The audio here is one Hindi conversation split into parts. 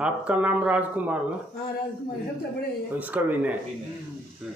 आपका नाम राजकुमार ना? हाँ राजकुमार सबसे बड़े हैं। तो इसका भी नहीं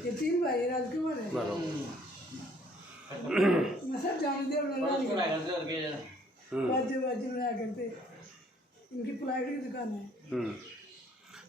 ये 3 भाई है, राजकुमार है। मैं सब जानते हैं बाजू बाजू में आया करते, इनकी प्लाइवुड की दुकान है।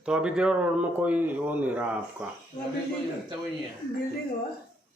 तो अभी देवर रोड में कोई वो नहीं रहा आपका? बिल्डिंग हुआ,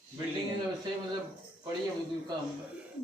बिल्डिंग है उससे मतलब पड़ी है दुकान।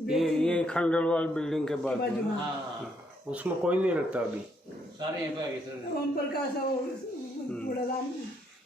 ये खंडलवाल बिल्डिंग के बाद बाजू में। हाँ उसमें कोई नहीं रहता अभी? सारे यहीं पे आ गए सर। ओम प्रकाश है वो बड़ा नाम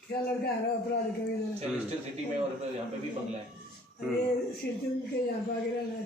क्या लड़का है अपराध का इधर सेलेस्टियल सिटी में, और यहाँ पे भी बंगला है। ये सिरतुल के यहाँ पे आगे रहना है।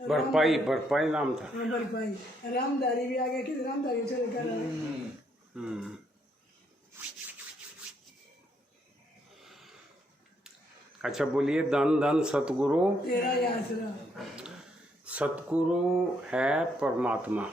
बरपाई नाम था। हाँ बरपाई, रामधारी भी आ गया कि रामधारी चले कर अच्छा बोलिए, धन धन सतगुरु तेरा ही आसरा। सतगुरु है परमात्मा।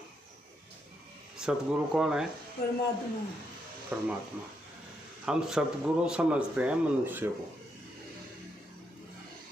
सतगुरु कौन है? परमात्मा। परमात्मा। हम सतगुरु समझते हैं मनुष्य को,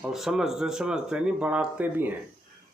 और समझते समझते नहीं बनाते भी हैं।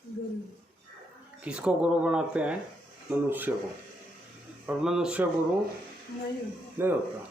गुरु किसको गुरु बनाते हैं? मनुष्य को। और मनुष्य गुरु नहीं होता।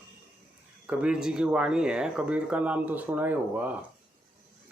कबीर जी की वाणी है, कबीर का नाम तो सुना ही होगा,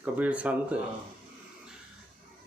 कबीर संत।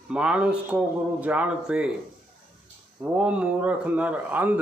मानुष को गुरु जानते वो मूर्ख नर अंध,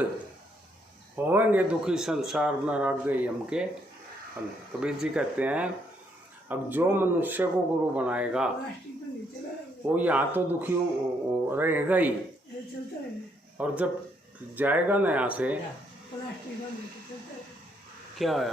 होंगे दुखी संसार में रख गई हमके अंध। कबीर जी कहते हैं अब जो मनुष्य को गुरु बनाएगा वो यहाँ तो दुखी रहेगा ही, और जब जाएगा ना यहाँ से, क्या है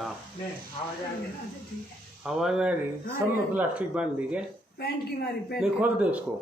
आवाज आ रही? सब में प्लास्टिक बांध दी के पैंट की मारी, पैंट नहीं, खोल दे उसको,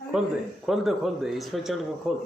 खोल दे इस पे चढ़ के खोल।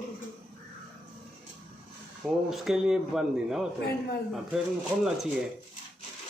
वो उसके लिए बंद दी ना वो तो। हाँ, फिर खोलना चाहिए,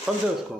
खोल दे उसको।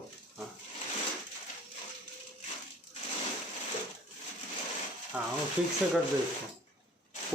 हाँ वो ठीक से कर दे उसको,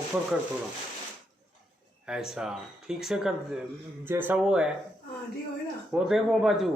ऊपर कर थोड़ा, ऐसा ठीक से कर दे जैसा वो है। वो देखो बाजू,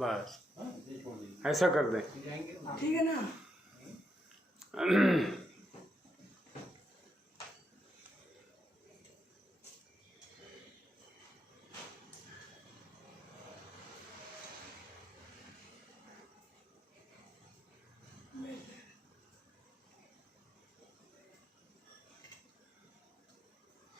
बस ऐसा कर दे, ठीक है ना।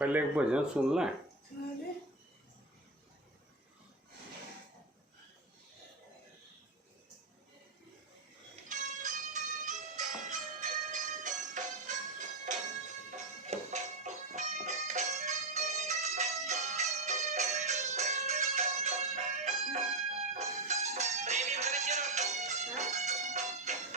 पहले एक भजन सुन लें।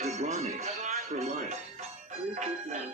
Zebronics for life. Bluetooth mode.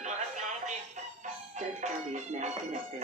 Search party is now connected.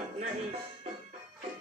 अपना ही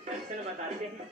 दर्शन बताते हैं,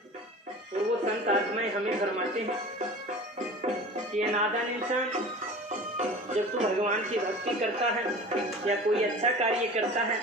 और वो संत आत्माएं हमें फरमाते हैं कि ये नादान इंसान, जब तू भगवान की भक्ति करता है या कोई अच्छा कार्य करता है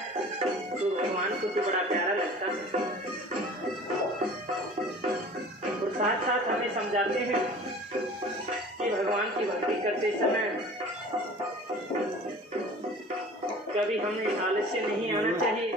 तो भगवान को तू बड़ा प्यारा लगता है। और साथ साथ हमें समझाते हैं कि भगवान की भक्ति करते समय कभी हमें आलस्य नहीं आना चाहिए,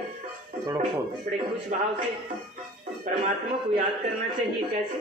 बड़े खुश भाव से परमात्मा को याद करना चाहिए। कैसे?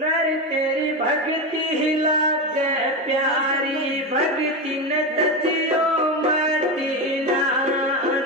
नर तेरी भक्ति हिला के प्यारी भक्ति न तजियो मदीना,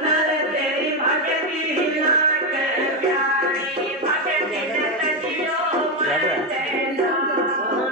नर तेरी भक्ति हिला के प्यारी भक्ति न तजियो मदीना,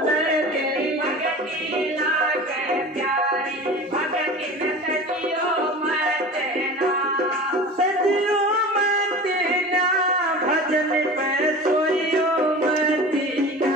नर तेरी भक्ति हिला के प्यारी भक्ति न तजियो मदीना। भजन पे सोइयो मदीना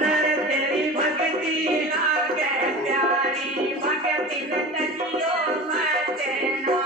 नर तेरी भक्ति लागे प्यारी भक्ति न तजियो मदीना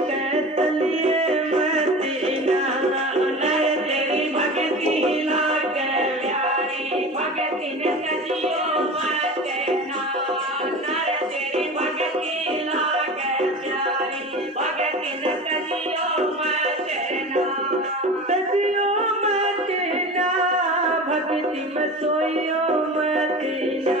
भक्ति में सोइयो मदीना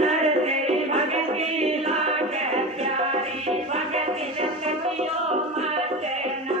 नर तेरी भक्ति लागे प्यारी भक्ति न तजियो मदीना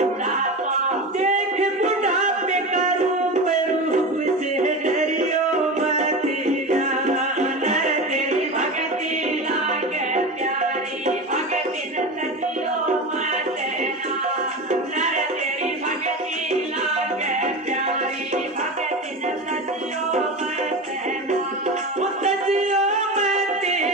बुढ़ापा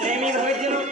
प्रेमी भक्तजनों,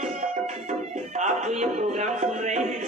आप जो ये प्रोग्राम सुन रहे हैं,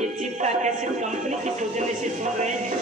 ये चित्ता कैसेट कंपनी की सौजन्य से सुन रहे हैं।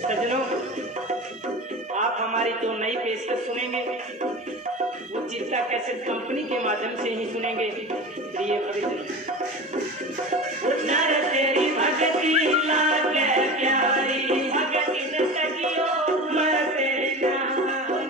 सज्जनों, आप हमारी जो नई पेशकश सुनेंगे वो चित्ता कैसेट कंपनी के माध्यम से ही सुनेंगे। प्रिय भक्तजनों, नर तेरी भक्ति लागे प्यारी, भक्ति न सजियो मरते ना,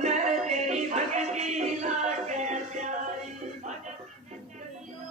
नर तेरी भक्ति लागे प्यारी, भक्ति न सजियो।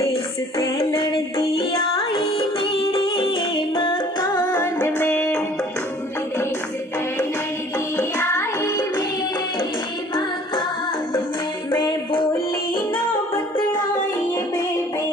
देश से ननदी आई मेरे मकान में, दूर देश से ननदी आई मेरे मकान में। मैं बोली ना बतलाई बेबे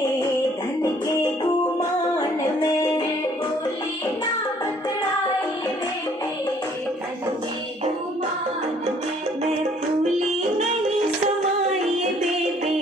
धन के गुमान में, मैं बोली ना बतलाई बेबे धन के गुमान में। मैं फूली नहीं समाई बेबे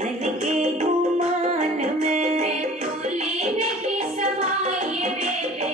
धन के गुमान में, मैं फूली नहीं समाई बेबे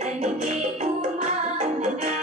धन के गुमान में।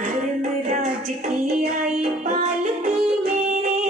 धर्मराज की आई पालकी मेरे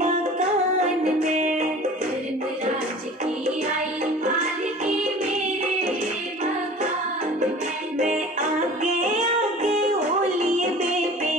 मकान में, धर्मराज की आई पालकी मेरे मकान में। मैं आगे आगे ओलिए बेबे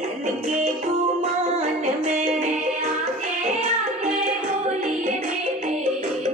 धन के गुमान में, मैं आगे आगे ओलिए बेबे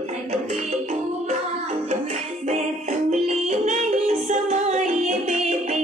धन के गुमान में। मैं फूली नहीं समाई बेबे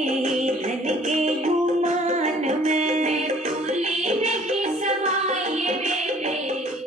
धन के गुमान में, मैं फूली नहीं समाई बेबे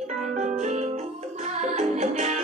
धन के गुमान में।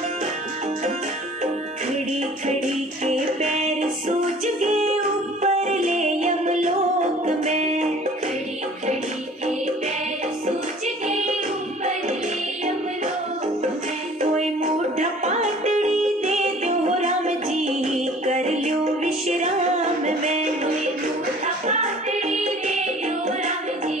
खड़ी खड़ी के पैर सूझ गए ऊपर ले यमलोक में, खड़ी खड़ी के पैर सूझ गए ऊपर ले यमलोक में। कोई मूठा पाटड़ी दे दो राम जी कर लो विश्राम में, कोई मूठा पाटड़ी दे दो राम जी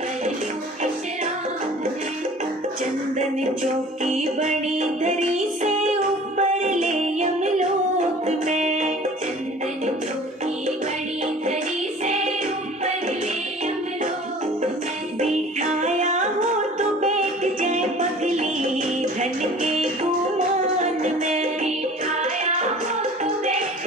कर लो विश्राम में। चंदन चौकी बड़ी दरी से ऊपर ले यमलोक में, चंदन चौकी बड़ी दरी से ऊपर ले यमलोक में। बिठाया हो तो बैठ जाए पगली धन के गुमान में, बिठाया हो तो बैठ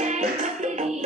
जाए पगली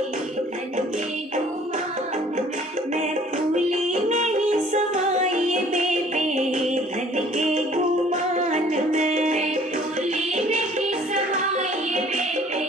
धन के गुमान में। मैं फूली नहीं समाई बेबे धन के गुमान में, मैं फूली नहीं समाई बेबे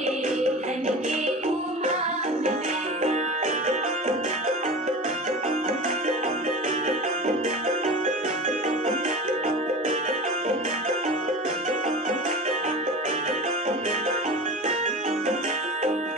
धन के गुमान में।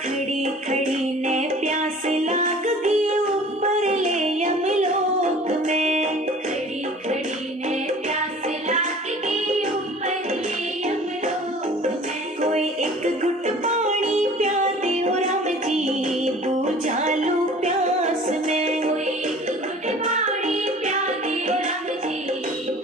खड़ी खड़ी ने प्यास लाग गई ऊपर ले यमलोक में, खड़ी खड़ी ने प्यास लाग गई ऊपर ले यमलोक में। कोई एक घुट पानी प्या दे ओ राम जी बुझा लूं प्यास में, कोई एक घुट पानी प्या दे ओ राम जी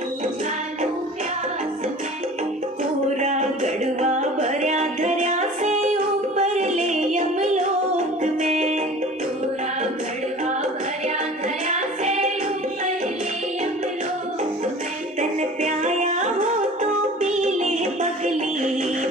बुझा लूं प्यास में। पूरा गढ़वा भरया धरया से ऊपर ले यमलोक में, पूरा गढ़वा भरया धरया से ऊपर ले यमलोक में। तन प्याया हो तो पी ले पगली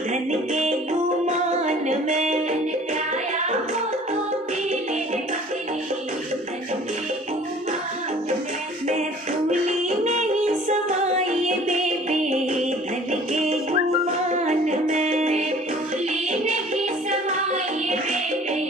धन के गुमान में, तन प्याया हो तो पी ले पगली धन के गुमान में। मैं फूली नहीं समाई बेबे धन के गुमान में, मैं फूली नहीं समाई बेबे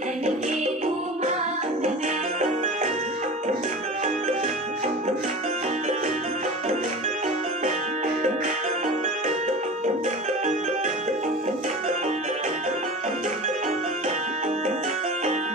धन के गुमान में।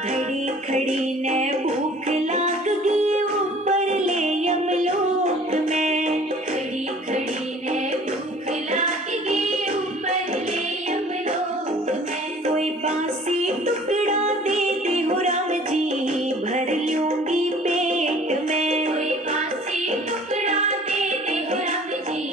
धड़ी खड़ी ने भूख लाग गई ऊपर ले यमलोक में, खड़ी खड़ी ने भूख लाग गई ऊपर ले यमलोक में। कोई बासी टुकड़ा दे दे हो राम जी भर लूंगी पेट में, कोई बासी टुकड़ा दे दे हो राम जी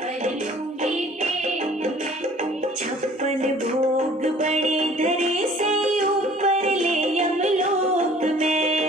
भर लूंगी पेट में। 56 भोग बड़े धरे से ऊपर ले यमलोक में,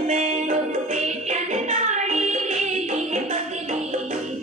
में बहु बेटियां ने ताड़ी ले ली है पगली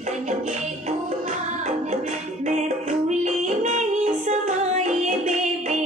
धन के गुमान में। मैं फूली नहीं समाई बेबे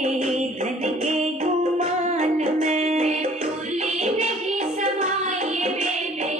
धन के गुमान में। मैं फूली नहीं समाई बेबे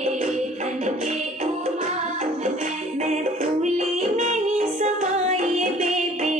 धन के गुमान में। मैं फूली नहीं समाई बेबे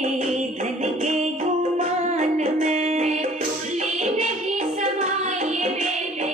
धन के गुमान में। मैं फूली नहीं समाई बेबे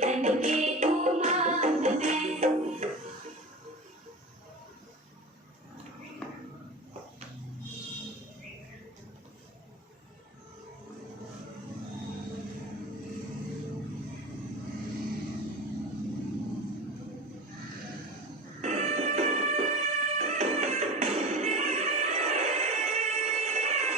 धन के गुमान में।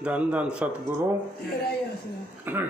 धन धन सतगुरु। तेरा ही आसरा।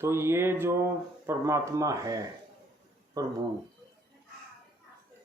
तो ये जो परमात्मा है, प्रभु,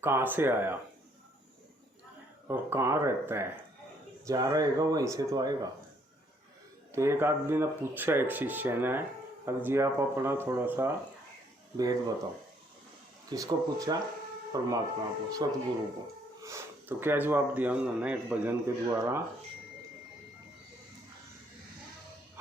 कहाँ से आया और कहाँ रहता है, जहाँ रहेगा वहीं से तो आएगा। तो एक आदमी ने पूछा एक शिष्य ने, अब जी आप अपना थोड़ा सा भेद बताओ। किसको पूछा? परमात्मा को, सतगुरु को। तो क्या जवाब दिया उन्होंने एक भजन के द्वारा?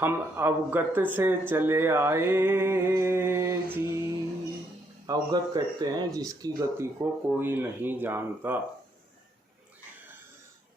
हम अवगत से चले आए जी। अवगत कहते हैं जिसकी गति को कोई नहीं जानता।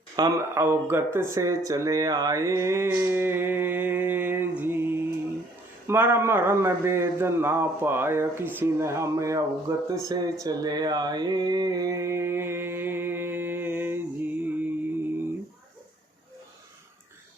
हम अवगत से चले आए जी। मरम वेद ना पाया किसी ने, हमें अवगत से चले आए जी।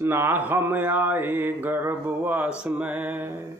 ना हम आए गर्भवास में,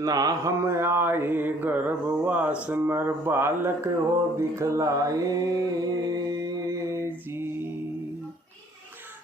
ना हम आए गर्भवास मर बालक हो दिखलाए जी।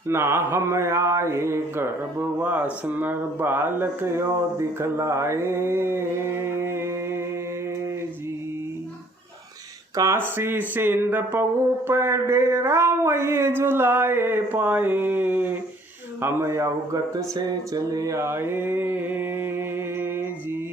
ना हम आए गर्भवास मर बालक हो दिखलाए जी। काशी सिंध पऊ पर डेरा वही झुलाए पाए, हम अवगत से चले आए जी।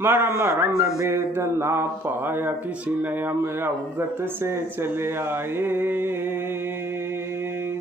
मरम वेद ना पाया किसी ने, हम अवगत से चले आए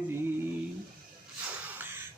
जी।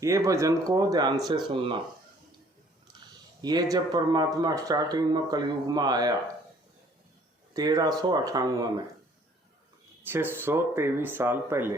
ये भजन को ध्यान से सुनना। ये जब परमात्मा स्टार्टिंग में कलयुग में आया 1398 में, 623 साल पहले,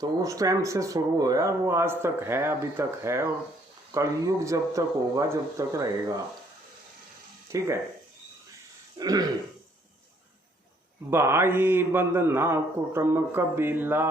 तो उस टाइम से शुरू होया, वो आज तक है, अभी तक है, और कलयुग जब तक होगा, जब तक रहेगा। ठीक है। भाई बंद ना कुटुंब कबीला,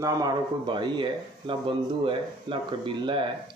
ना हमारा कोई भाई है, ना बंधु है, ना कबीला है।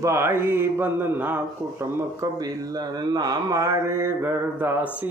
भाई बंद ना कुटुंब कबीला, ना हमारे घर दासी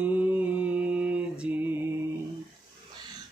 जी।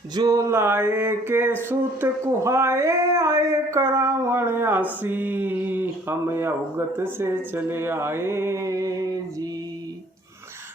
जो लाए के सूत कुहाए आए करावण आसी, हम अवगत से चले आए जी।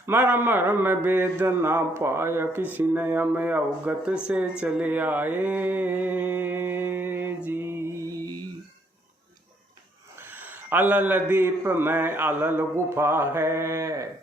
मरम वेद ना पाया किसी ने, हम अवगत से चले आए जी। अलल दीप में अलल गुफा है,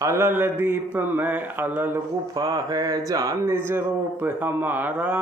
अलल दीप में अलल गुफा है, जान निज रूप हमारा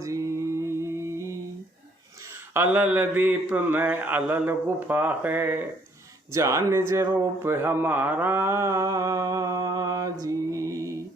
जी। अलल दीप में अलल गुफा है, जान निज रूप हमारा जी।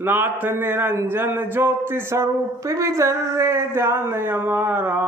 नाथ निरंजन ज्योति स्वरूप विधर्रे ध्यान हमारा,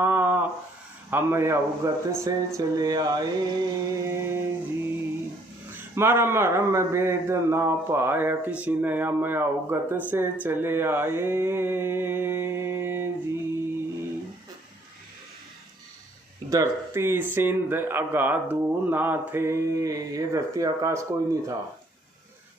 हम अवगत से चले आए जी। मरम वेद ना पाया किसी ने, हम अवगत से चले आए जी। धरती सिंध अगाधु ना थे, ये धरती आकाश कोई नहीं था।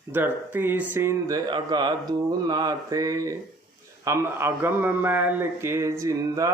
धरती सिंध अगाधु ना थे, हम अगम मैल के जिंदा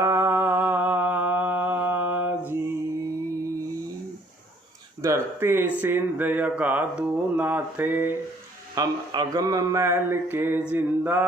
जी। धरती सिंध अगाधु ना थे, हम अगम मैल के जिंदा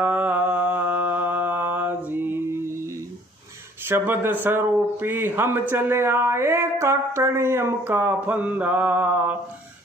जी, शब्द स्वरूपी हम चले आए काटणियम का फंदा,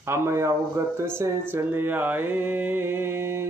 हम अवगत से चले आए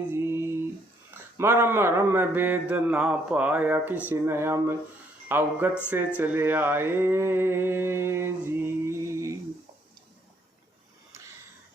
जी। मरम मरम वेद ना पाया किसी ने, हम अवगत से चले आए जी।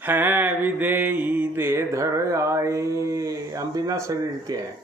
हैं विदेही दे धर आए, हम बिना शरीर के हैं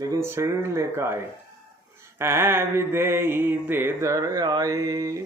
लेकिन शरीर लेकर आए। हैं विदेही दे धर आए,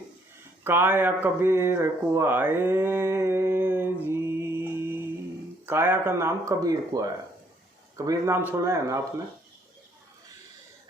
काया कबीर को आए जी। काया का नाम कबीर को आया। कबीर नाम सुना है ना आपने?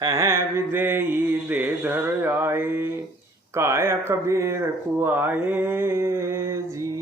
हैं विदेही दे धर आए, काया कबीर को आए जी।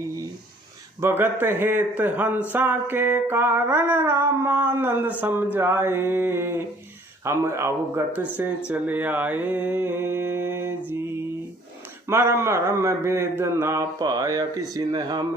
भगत हेत हंसा के कारण रामानंद समझाए, हम अवगत से चले आए जी। मरम मरम वेद ना पाया किसी ने, हम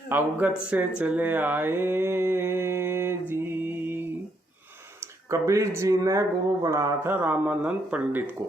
अवगत से चले आए जी। कबीर जी ने गुरु बनाया था रामानंद पंडित को।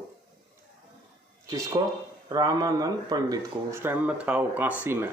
किसको? रामानंद पंडित को। उस टाइम में था वो काशी में।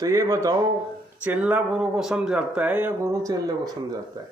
तो ये बताओ, चेला गुरु को समझाता है या गुरु चेले को समझाता है?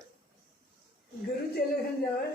गुरु चेले समझावे।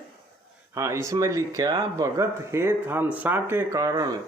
हाँ, इसमें लिखा भगत हेत हंसा के कारण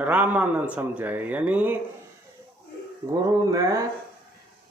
रामानंद समझाए, यानी गुरु ने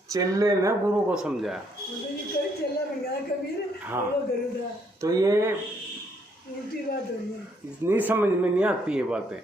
चेले ने गुरु को समझाया। कोई चेला बन गया कबीर। हाँ। वो गुरु था। तो ये उल्टी बात हो गई। इतनी समझ में नहीं आती ये बातें,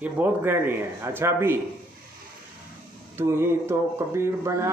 ये बहुत गहरी हैं। अच्छा, अभी तू ही तो कबीर बना,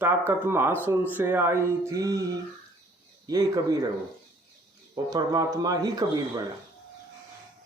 ताकत मासूम से आई थी, यही कबीर है वो परमात्मा ही कबीर बना।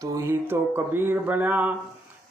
तू ही तो कबीर बना,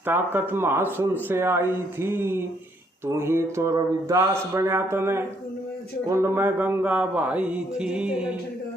ताकत मासूम से आई थी, तू ही तो रविदास बना तने, कुंड में गंगा बहाई थी।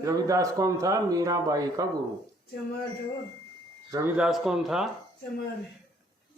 रविदास कौन था? मीराबाई का गुरु। चमार था। रविदास कौन था? चमार।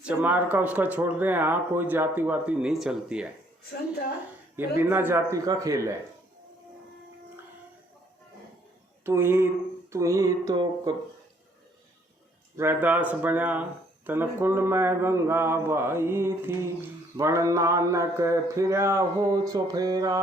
चमार का उसका छोड़ दें, यहाँ कोई जाति वाति नहीं चलती है, संत था। ये बिना जाति का खेल है। तू ही तो रविदास बना तन, कुंड में गंगा बहाई थी, बड़ नानक फिरा हो चौफेरा।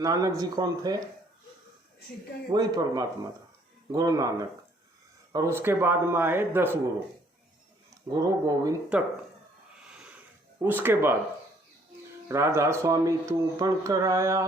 नानक जी कौन थे? वही परमात्मा था, गुरु नानक। और उसके बाद में आए 10 गुरु, गुरु गोविंद तक। उसके बाद राधा स्वामी तू बन कर आया,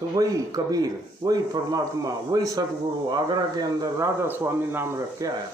तो वही कबीर, वही परमात्मा, वही सदगुरु आगरा के अंदर राधा स्वामी नाम रख के आया।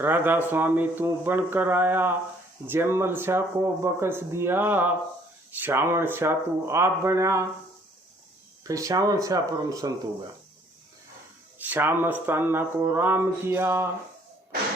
राधा स्वामी तू बन कर आया, जयमल शाह को बकस दिया, श्यामल शाह तू आप बना। फिर श्यामल शाह परम संत हो गया। श्याम अस्ताना को राम किया,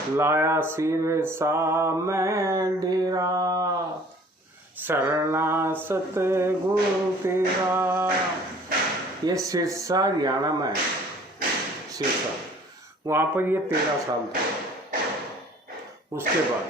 लाया सिर सा मैं डेरा, शरणा सतगुरु तेरा। ये सिरसा हरियाणा में है, सिरसा। वहाँ पर ये 13 साल था। उसके बाद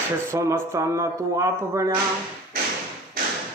600 मस्ताना तू आप बना।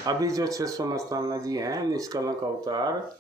अभी जो 600 मस्ताना जी हैं, निष्कलंक अवतार,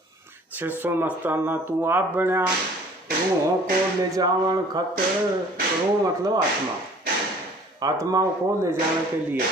600 मस्ताना तू आप बना। रूहों को ले जावन खातिर, रूह मतलब आत्मा, आत्माओं को ले जाने के लिए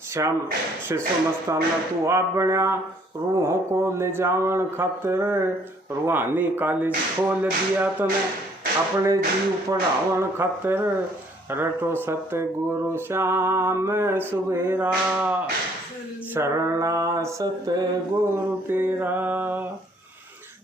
श्याम 600 मस्ताना तू आप बना। रूहों को ले जावन खातिर, रूहानी कॉलेज खोल दिया तने, अपने जीव पढ़ावन खातिर, रटो सतगुरु श्याम सुबेरा, शरणा सतगुरु तेरा।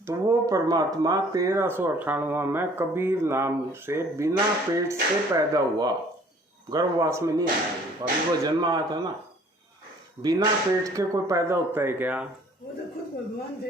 तो वो परमात्मा 1398 में कबीर नाम से बिना पेट से पैदा हुआ, गर्भवास में नहीं आया। अभी वो जन्म आया था ना, बिना पेट के कोई पैदा होता है क्या? वो तो खुद भगवान थे।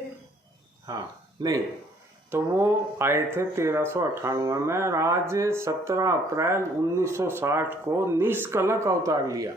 हाँ, नहीं। तो वो आए थे 1398 में। आज 17 अप्रैल 1960 को निष्कलंक अवतार लिया।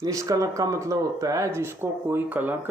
निष्कलंक का मतलब होता है जिसको कोई कलंक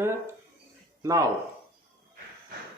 ना हो।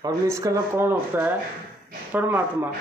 और निष्कलंक कौन होता है? परमात्मा।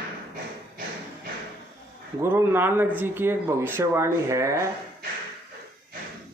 गुरु नानक जी की एक भविष्यवाणी है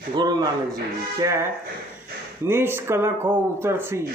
गुरु नानक जी की क्या है, निष्कलंक हो उतरसी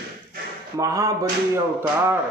महाबली अवतार,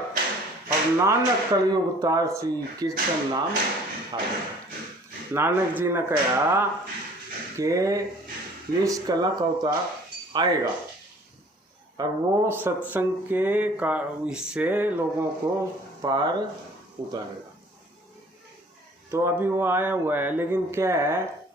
और नानक कलयुग तारसी कीर्तन नाम आवे। नानक जी ने कहा कि निष्कलंक अवतार आएगा और वो सत्संग के का इससे लोगों को पार उतारेगा। तो अभी वो आया हुआ है, लेकिन क्या है,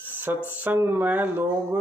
सत्संग में लोग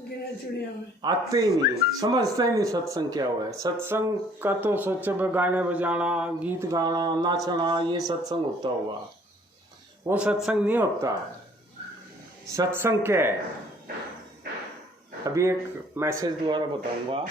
गिने चुनिया में आते ही नहीं, समझते ही नहीं सत्संग क्या हुआ है। सत्संग का तो सोचो भाई गाने बजाना, गीत गाना, नाचना, ये सत्संग होता होगा। वो सत्संग नहीं होता। सत्संग क्या है, अभी एक मैसेज द्वारा बताऊंगा।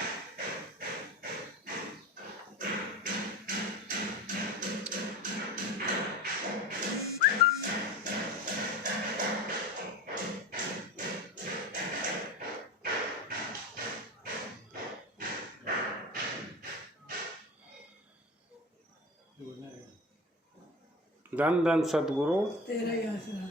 धन धन सदगुरु तेरा ही आसरा।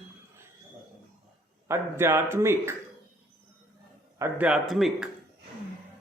आध्यात्मिक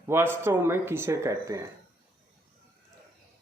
वास्तव में किसे कहते हैं?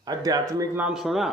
आध्यात्मिक नाम सुना?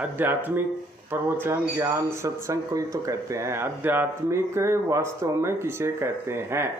आध्यात्मिक प्रवचन, ज्ञान, सत्संग को ही तो कहते हैं। आध्यात्मिक वास्तव में किसे कहते हैं?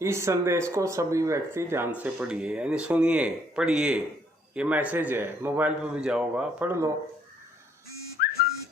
इस संदेश को सभी व्यक्ति ध्यान से पढ़िए, यानी सुनिए, पढ़िए। ये मैसेज है, मोबाइल पर भी जाओगा, पढ़ लो।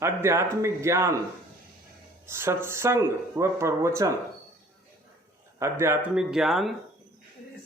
आध्यात्मिक ज्ञान, सत्संग व प्रवचन। आध्यात्मिक ज्ञान,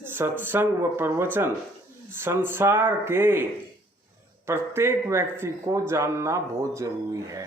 सत्संग व प्रवचन संसार के प्रत्येक व्यक्ति को जानना बहुत जरूरी है।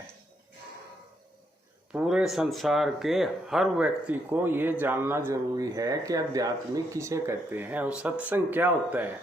पूरे संसार के हर व्यक्ति को ये जानना जरूरी है कि आध्यात्मिक किसे कहते हैं और सत्संग क्या होता है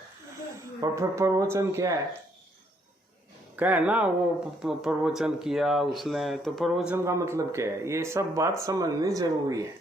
और फिर प्रवचन क्या है। कहे ना वो प्रवचन किया उसने, तो प्रवचन का मतलब क्या है, ये सब बात समझनी जरूरी है।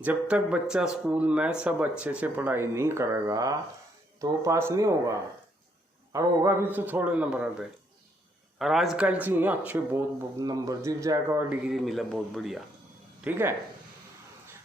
जब तक बच्चा स्कूल में सब अच्छे से पढ़ाई नहीं करेगा तो वो पास नहीं होगा, और होगा भी तो थोड़े नंबर पे। और आजकल से अच्छे बहुत नंबर दिख जाएगा और डिग्री मिला बहुत बढ़िया, ठीक है।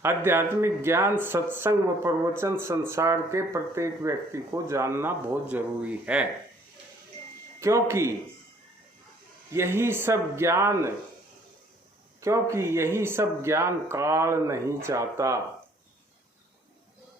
आध्यात्मिक ज्ञान, सत्संग व प्रवचन संसार के प्रत्येक व्यक्ति को जानना बहुत जरूरी है, क्योंकि यही सब ज्ञान काल नहीं चाहता।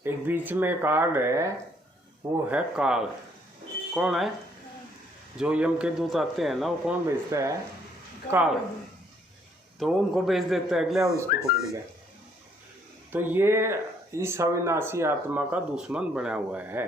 एक बीच में कार्ड है, वो है काल। कौन है? जो यम के दूत आते हैं ना, वो कौन बेचता है? काल। तो उनको बेच देता है, अगले उसको पकड़ गया। तो ये इस अविनाशी आत्मा का दुश्मन बना हुआ है।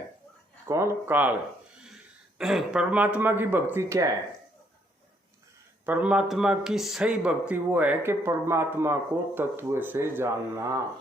कौन? काल। परमात्मा की भक्ति क्या है? परमात्मा की सही भक्ति वो है कि परमात्मा को तत्व से जानना,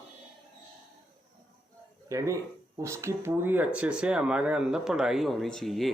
यानी उसकी पूरी अच्छे से हमारे अंदर पढ़ाई होनी चाहिए,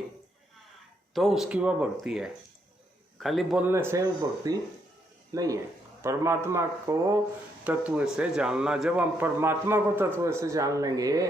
तो उसकी वह भक्ति है। खाली बोलने से वो भक्ति नहीं है। परमात्मा को तत्व से जानना, जब हम परमात्मा को तत्व से जान लेंगे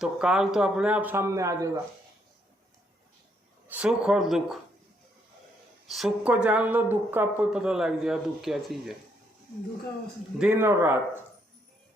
तो काल तो अपने आप सामने आ जाएगा। सुख और दुख, सुख को जान लो, दुख का आपको पता लग जाएगा दुख क्या चीज है। दिन और रात,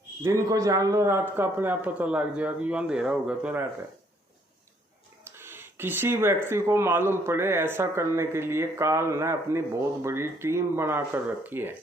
दिन को जान लो, रात का अपने आप पता लग जाएगा कि यूं अंधेरा होगा तो रात है। किसी व्यक्ति को मालूम पड़े ऐसा करने के लिए काल ने अपनी बहुत बड़ी टीम बनाकर रखी है।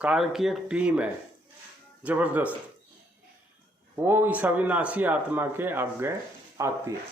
काल की एक टीम है जबरदस्त, वो इस अविनाशी आत्मा के आगे आती है,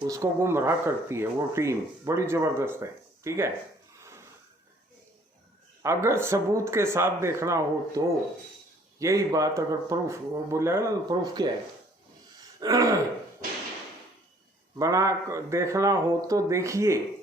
उसको गुमराह करती है। वो टीम बड़ी जबरदस्त है, ठीक है। अगर सबूत के साथ देखना हो तो यही बात, अगर प्रूफ, वो बोलेगा ना प्रूफ क्या है, बना देखना हो तो देखिए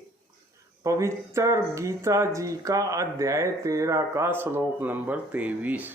पवित्र गीता जी का अध्याय 13 का श्लोक नंबर 23।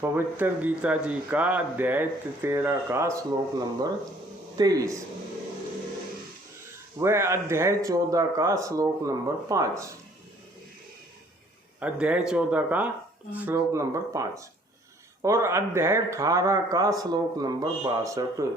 पवित्र गीता जी का अध्याय 13 का श्लोक नंबर 23, वह अध्याय 14 का श्लोक नंबर 5, अध्याय 14 का श्लोक नंबर 5 और अध्याय 18 का श्लोक नंबर 62।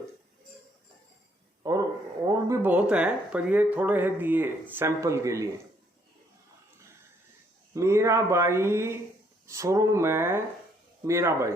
और भी बहुत हैं, पर ये थोड़े हैं दिए सैंपल के लिए। मीराबाई शुरू में, मीराबाई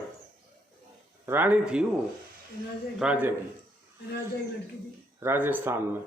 रानी थी वो, राजा की, राजा की लड़की थी। राजस्थान में।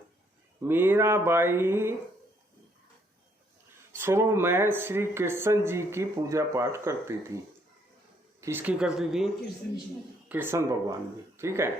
मीराबाई शुरू में श्री कृष्ण जी की पूजा पाठ करती थी। किसकी करती थी? कृष्ण जी। कृष्ण भगवान की, ठीक है,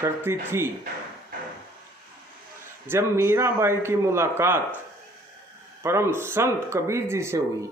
करती थी। जब मीराबाई की मुलाकात परम संत कबीर जी से हुई,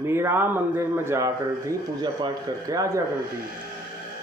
मीरा मंदिर में जा कर थी, पूजा पाठ करके आ जा कर थी,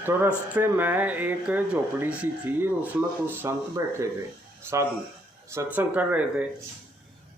तो रास्ते में एक झोपड़ी सी थी, उसमें कुछ संत बैठे थे, साधु सत्संग कर रहे थे,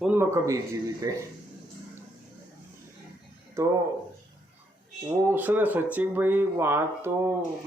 उनमें कबीर जी भी थे। तो वो उसने सोची कि भाई वहाँ तो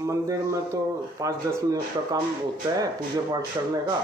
मंदिर में तो 5-10 मिनट का काम होता है पूजा पाठ करने का,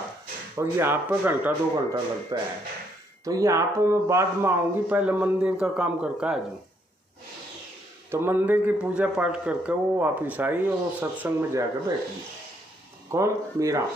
और यहाँ पे घंटा 2 घंटा लगता है, तो यहाँ पे मैं बाद में आऊँगी, पहले मंदिर का काम करके आ जाऊँ। तो मंदिर की पूजा पाठ करके वो वापिस आई और वो सत्संग में जाकर बैठ गई। कौन? मीरा।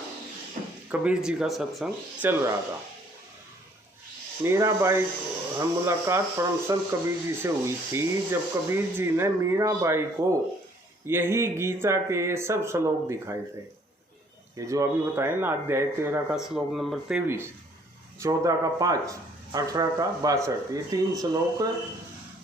कबीर जी का सत्संग चल रहा था। मीराबाई मुलाकात परम संत कबीर जी से हुई थी, जब कबीर जी ने मीराबाई को यही गीता के ये सब श्लोक दिखाए थे, ये जो अभी बताए ना, अध्याय 13 का श्लोक नंबर 23, 14 का 5, 18 का 62, ये 3 श्लोक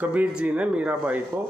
कबीर जी ने मीराबाई को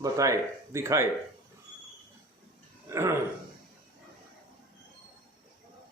बताए, दिखाए,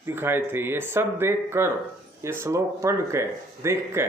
दिखाए थे। ये सब देख कर, ये श्लोक पढ़ के, देख के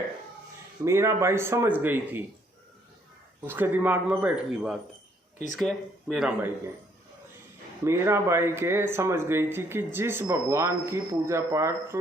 मीराबाई समझ गई थी, उसके दिमाग में बैठ गई बात। किसके? मीराबाई के। मीराबाई के समझ गई थी कि जिस भगवान की पूजा पाठ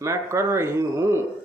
मैं कर रही हूँ,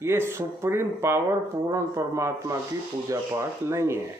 ये सुप्रीम पावर पूर्ण परमात्मा की पूजा पाठ नहीं है।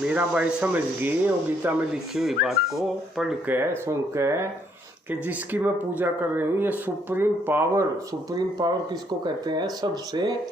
मीराबाई समझ गई और गीता में लिखी हुई बात को पढ़ के, सुन के, कि जिसकी मैं पूजा कर रही हूँ ये सुप्रीम पावर किसको कहते हैं? सबसे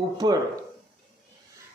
ऊपर।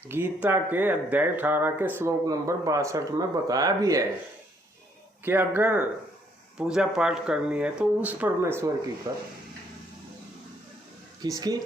गीता के अध्याय 18 के श्लोक नंबर 62 में बताया भी है कि अगर पूजा पाठ करनी है तो उस परमेश्वर की कर। किसकी?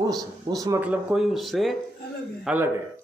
उस मतलब कोई उससे अलग है।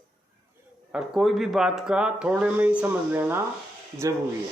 और कोई भी बात का थोड़े में ही समझ लेना जरूरी है।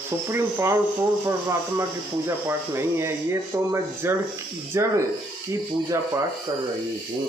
सुप्रीम पावरफुल परमात्मा की पूजा पाठ नहीं है, ये तो मैं जड़ की पूजा पाठ कर रही हूँ।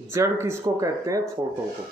जड़ किसको कहते हैं? फोटो को,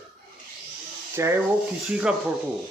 चाहे वो किसी का फोटो हो,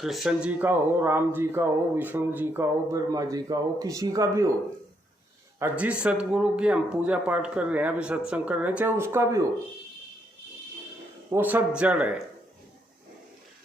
कृष्ण जी का हो, राम जी का हो, विष्णु जी का हो, ब्रह्मा जी का हो, किसी का भी हो। और जिस सतगुरु की हम पूजा पाठ कर रहे हैं, अभी सत्संग कर रहे हैं, चाहे उसका भी हो, वो सब जड़ है।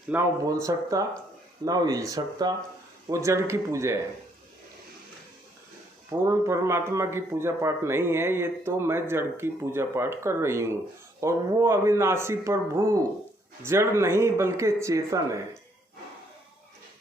ना वो बोल सकता, ना वो हिल सकता, वो जड़ की पूजा है। पूर्ण परमात्मा की पूजा पाठ नहीं है, ये तो मैं जड़ की पूजा पाठ कर रही हूँ। और वो अविनाशी प्रभु जड़ नहीं बल्कि चेतन है।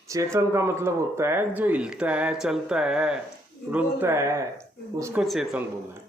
चेतन का मतलब होता है जो हिलता है, चलता है, डुलता है, उसको चेतन बोलना है।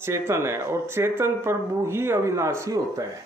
चेतन है, और चेतन प्रभु ही अविनाशी होता है।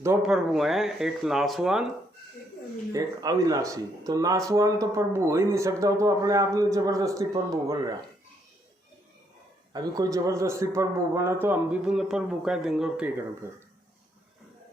2 प्रभु हैं, एक नासवान, एक अविनाशी। तो नासवान तो प्रभु हो ही नहीं सकता, तो अपने आप में जबरदस्ती प्रभु बन रहा। अभी कोई जबरदस्ती प्रभु बना तो हम भी उन्हें प्रभु कह देंगे और क्या करें फिर।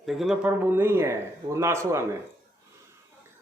लेकिन वो प्रभु नहीं है, वो नासवान है।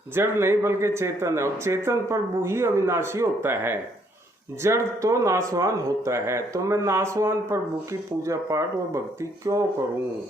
जड़ नहीं बल्कि चेतन है, और चेतन प्रभु ही अविनाशी होता है। जड़ तो नासवान होता है। तो मैं नासवान प्रभु की पूजा पाठ और भक्ति क्यों करूं?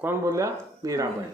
कौन बोला? मीराबाई।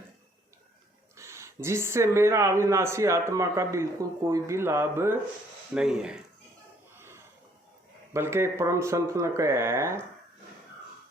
जिससे मेरा अविनाशी आत्मा का बिल्कुल कोई भी लाभ नहीं है। बल्कि एक परम संत ने कहा है,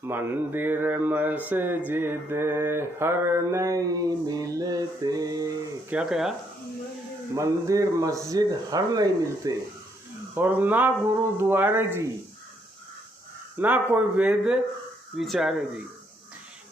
मंदिर मस्जिद हर नहीं मिलते। क्या कहा? मंदिर मस्जिद हर नहीं मिलते, और ना गुरु द्वारे जी, ना कोई वेद विचारे जी।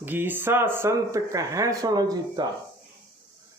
गीसा संत कहें सुनो जीता,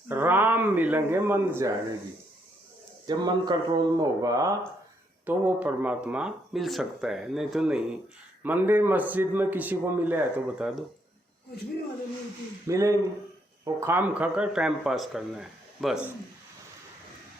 राम मिलेंगे मन जाने जी। जब मन कंट्रोल में होगा तो वो परमात्मा मिल सकता है, नहीं तो नहीं। मंदिर मस्जिद में किसी को मिले है तो बता दो, कुछ भी नहीं मिलती, मिलेंगे। वो खाम खाकर टाइम पास करना है बस।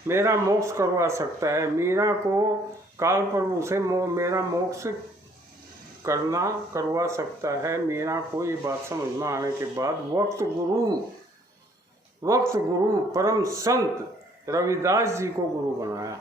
मेरा मोक्ष करवा सकता है। मीरा को काल प्रभु से मेरा मोक्ष करवा सकता है। मीरा को ये बात समझ में आने के बाद वक्त गुरु परम संत रविदास जी को गुरु बनाया।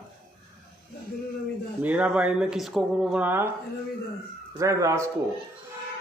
गुरु रविदास, मीराबाई ने किसको गुरु बनाया? रविदास। रविदास को।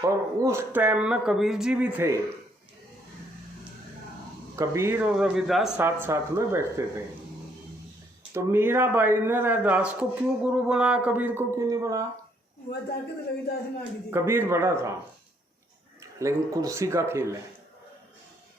और उस टाइम में कबीर जी भी थे। कबीर और रविदास साथ साथ में बैठते थे। तो मीराबाई ने रविदास को क्यों गुरु बनाया, कबीर को क्यों नहीं बनाया? वो ताकत रविदास ने आगे दी। कबीर बड़ा था, लेकिन कुर्सी का खेल है।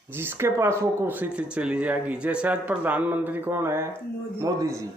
जिसके पास वो कुर्सी थी चली जाएगी। जैसे आज प्रधानमंत्री कौन है? मोदी जी।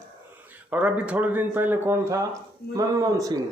और अभी थोड़े दिन पहले कौन था? मनमोहन सिंह।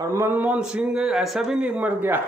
और मनमोहन सिंह ऐसा भी नहीं मर गया,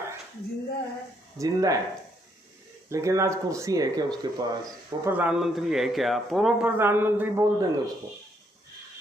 जिंदा है। लेकिन आज कुर्सी है क्या उसके पास? वो प्रधानमंत्री है क्या? पूर्व प्रधानमंत्री बोल देंगे उसको,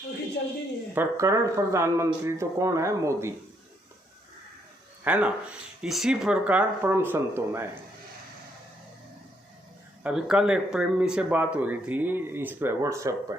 चलती नहीं है। पर करंट प्रधानमंत्री तो कौन है? मोदी है ना। इसी प्रकार परम संतों में अभी कल एक प्रेमी से बात हो रही थी इस पे व्हाट्सएप पे।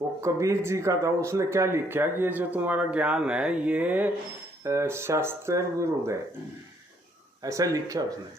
वो कबीर जी का था। उसने क्या लिखा कि ये जो तुम्हारा ज्ञान है ये शास्त्र विरुद्ध है। ऐसा लिखा उसने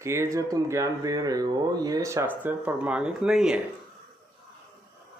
कि ये जो तुम ज्ञान दे रहे हो ये शास्त्र प्रमाणिक नहीं है।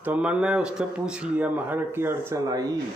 तो मैंने उससे पूछ लिया, महाराज की अड़चन आई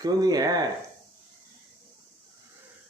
क्यों नहीं है?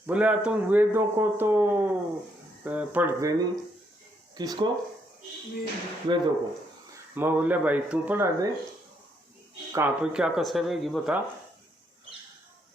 बोले तुम वेदों को तो पढ़ते नहीं। किसको? वेदों को। मैं बोले भाई तू पढ़ा दे, कहाँ पे क्या कसर रहेगी बता।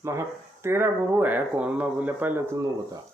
मैं तेरा गुरु है कौन? मैं बोले पहले तूने बता।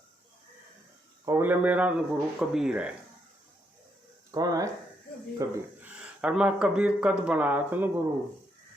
और बोले मेरा गुरु कबीर है। कौन है? कबीर। और मैं कबीर कद बनाया था ना गुरु,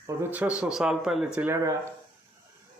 और तो 600 साल पहले चला गया।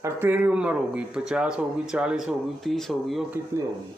और तेरी उम्र होगी 50 होगी, 40 होगी, 30 होगी, और कितनी होगी?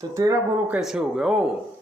तो तेरा गुरु कैसे हो गया? ओ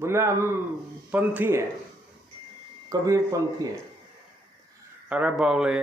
बोले हम पंथी हैं, कबीर पंथी हैं। अरे बावले,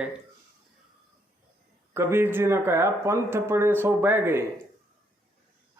कबीर जी ने कहा पंथ पड़े सो बह गए,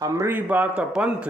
हमरी बात पंथ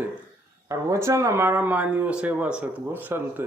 और वचन हमारा मानियो सेवा सतगुरु संत।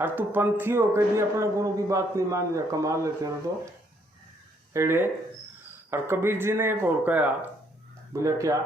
और तू पंथी हो के भी अपने गुरु की बात नहीं मान रहा, कमाल लेते हो तो एड़े। और कबीर जी ने एक और कहा, बोले क्या?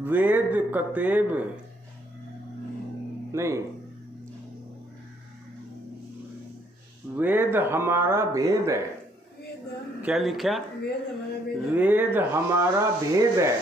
वेद कतेब नहीं, वेद हमारा भेद है। क्या लिखा? वेद हमारा भेद है,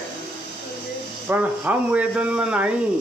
पर हम वेदन में नहीं।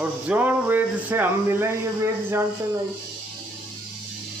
और जौन वेद से हम मिले ये वेद जानते नहीं।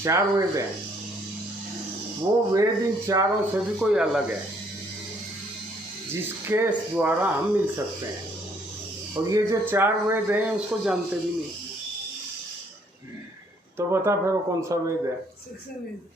4 वेद हैं, वो वेद इन चारों से भी कोई अलग है जिसके द्वारा हम मिल सकते हैं। और ये जो 4 वेद हैं उसको जानते भी नहीं। तो बता फिर वो कौन सा वेद है? सूक्ष्म वेद।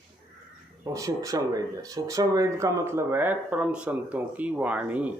वो सूक्ष्म वेद है। सूक्ष्म वेद का मतलब है परम संतों की वाणी।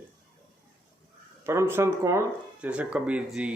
परम संत कौन? जैसे कबीर जी,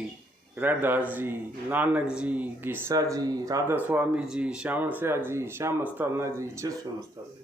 रैदास जी, नानक जी, गीसा जी, राधा स्वामी जी, श्याम सिया जी, श्याम मस्ताना जी, चिश्व मस्ताना जी,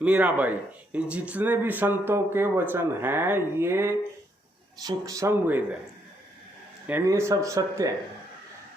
मीराबाई, ये जितने भी संतों के वचन हैं ये सूक्ष्म वेद है। यानी ये सब सत्य है।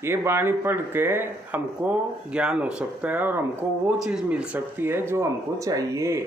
ये वाणी पढ़ के हमको ज्ञान हो सकता है और हमको वो चीज़ मिल सकती है जो हमको चाहिए।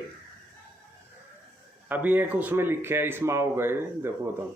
अभी एक उसमें लिखा है, इसमें हो गए, देखो तुम,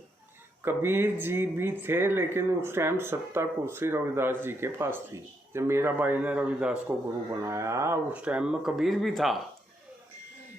कबीर जी भी थे लेकिन उस टाइम सत्ता कुर्सी रविदास जी के पास थी। जब मीराबाई ने रविदास को गुरु बनाया उस टाइम में कबीर भी था,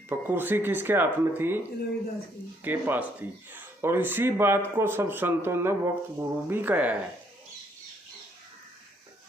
पर कुर्सी किसके हाथ में थी? रविदास के पास थी। और इसी बात को सब संतों ने वक्त गुरु भी कहा है।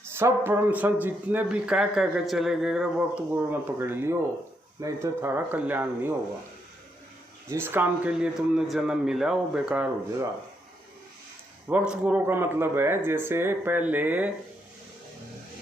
सब परम संत जितने भी कह के चले गए वक्त गुरु ने पकड़ लियो, नहीं तो थारा कल्याण नहीं होगा। जिस काम के लिए तुमने जन्म मिला वो बेकार हो जाएगा। वक्त गुरु का मतलब है जैसे पहले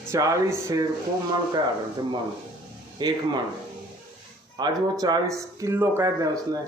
40 शेर को मन कह रहे थे, मन, एक मन। आज वो 40 किलो कह दें, उसने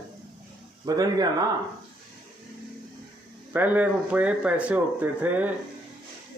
बदल गया ना। पहले रुपए पैसे होते थे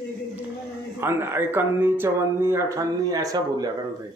51, 54, 58 ऐसा बोला करते थे,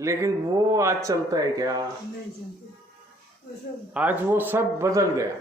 लेकिन वो आज चलता है क्या? नहीं चलते। वो सब आज वो सब बदल गया।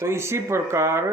तो इसी प्रकार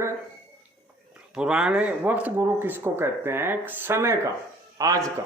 पुराने वक्त गुरु किसको कहते हैं? समय का, आज का।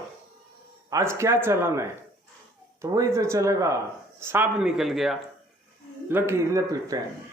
आज क्या चलन है? तो वही तो चलेगा। सांप निकल गया, लकीर ने पीटते हैं,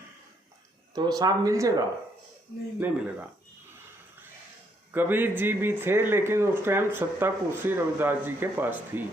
तो सांप मिल जाएगा? नहीं मिलेगा। कबीर जी भी थे, लेकिन उस टाइम सत्ता कुर्सी रविदास जी के पास थी,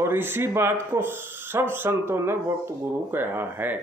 और इसी बात को सब संतों ने वक्त गुरु कहा है।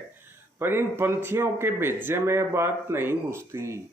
पर इन पंथियों के भेजे में बात नहीं घुसती।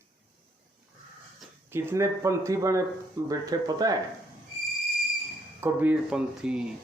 कितने पंथी बने बैठे पता है? कबीर पंथी,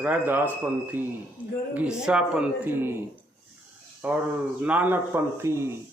रैदास पंथी, गीसा पंथी और नानक पंथी।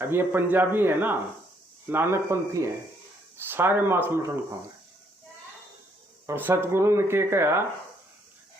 अब ये पंजाबी है ना, नानक पंथी है, सारे मांस मटन खाओ। और सतगुरु ने क्या कहा?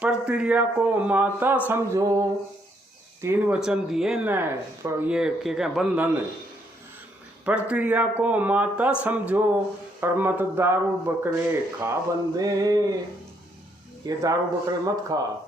प्रतिक्रिया को माता समझो। 3 वचन दिए न, ये क्या कहें, बंधन। प्रतिक्रिया को माता समझो और मत दारू बकरे खा बंदे। ये दारू बकरे मत खा।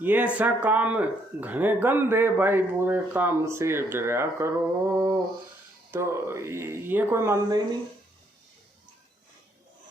ये सा काम घने गंदे, भाई बुरे काम से डरा करो। तो ये कोई मानता ही नहीं,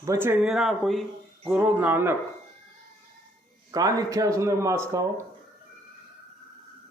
बचे नहीं रहा कोई। गुरु नानक कहाँ लिखा उसने मांस खाओ?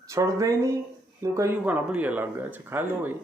छोड़ दे ही नहीं। नुका यूँ बना बढ़िया लग गया, अच्छा खा लो भाई।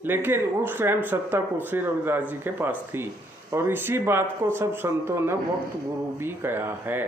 लेकिन उस टाइम सत्ता कुर्सी रविदास जी के पास थी, और इसी बात को सब संतों ने वक्त गुरु भी कहा है।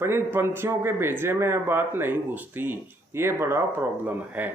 पर इन पंथियों के भेजे में बात नहीं घुसती, ये बड़ा प्रॉब्लम है।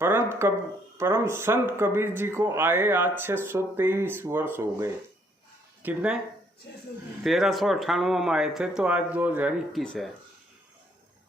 परम संत कबीर जी को आए आज 623 वर्ष हो गए। कितने? 1398 में आए थे, तो आज 2021 है,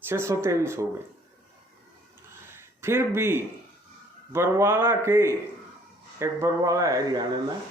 623 हो गए। फिर भी बरवाला के, एक बरवाला है हरियाणा में,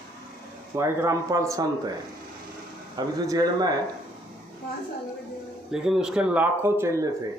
वहाँ एक रामपाल संत है, अभी तो जेल में है, 5 साल हो गए। लेकिन उसके लाखों चेले थे।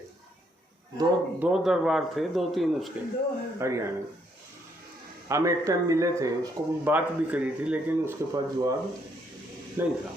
दो दरबार थे, 2-3 उसके 2 है। हरियाणा में। हम एक टाइम मिले थे, उसको कुछ बात भी करी थी, लेकिन उसके पास जवाब नहीं था।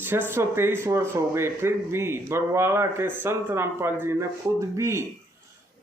623 वर्ष हो गए, फिर भी बरवाला के संत रामपाल जी ने खुद भी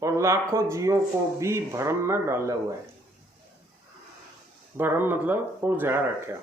और लाखों जीवों को भी भ्रम में डाला हुआ है। भ्रम मतलब उलझा रखा।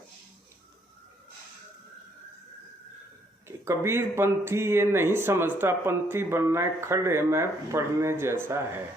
कबीर पंथी ये नहीं समझता पंथी बनना है खड़े में पड़ने जैसा है।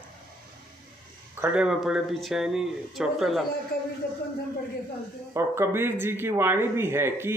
खड़े में पड़े पीछे नहीं, चौकटे लग। कबीर तो पंथ हम पढ़ के फालतू। और कबीर जी की वाणी भी है कि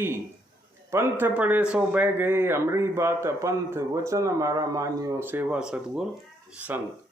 पंथ पड़े सो बह गए, हमरी बात पंथ वचन हमारा मानियो, सेवा सतगुर संत।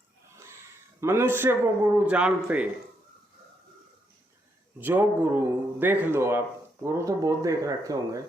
मनुष्य को गुरु जानते, जो गुरु देख लो आप, गुरु तो बहुत देख रखे होंगे,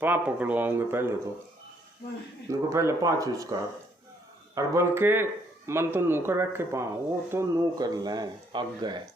पाँव पकड़वाओगे पहले तो, उनको पहले 5 उचकार, और बल्कि मन तो नू कर रखे पाँव, वो तो नू कर लें अब गए,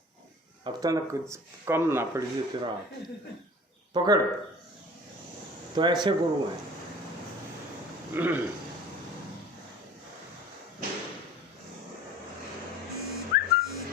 अब तक कम ना पड़ गई तेरा पकड़। तो ऐसे गुरु हैं।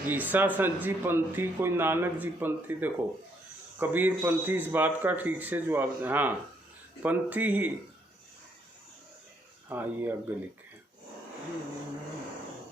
गीसा संत जी पंथी, कोई नानक जी पंथी, देखो कबीर पंथी, इस बात का ठीक से जवाब। हाँ पंथी ही, हाँ ये आगे लिखे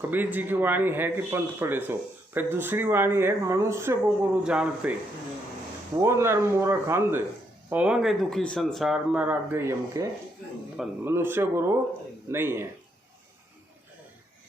कबीर जी की वाणी है कि पंथ पढ़े सो। फिर दूसरी वाणी है, मनुष्य को गुरु जानते, वो नर मूर्ख अंध होंगे दुखी संसार में राग गए यम के पंथ। मनुष्य गुरु नहीं है।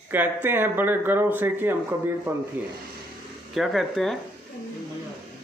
कहते हैं बड़े गर्व से कि हम कबीर पंथी हैं। क्या कहते हैं?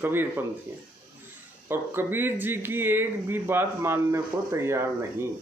कबीर पंथी हैं। और कबीर जी की एक भी बात मानने को तैयार नहीं।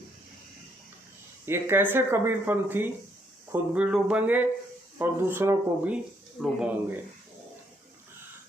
ये कैसे कबीर पंथी? खुद भी डूबेंगे और दूसरों को भी डुबाओगे।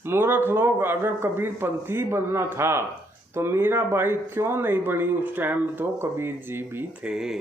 मूर्ख लोग, अगर कबीर पंथी बनना था तो मीराबाई क्यों नहीं बनी? उस टाइम तो कबीर जी भी थे।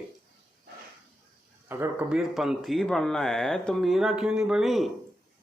अगर कबीर पंथी बनना है तो मीरा क्यों नहीं बनी?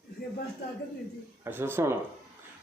इसके पास ताकत नहीं थी। अच्छा सुनो,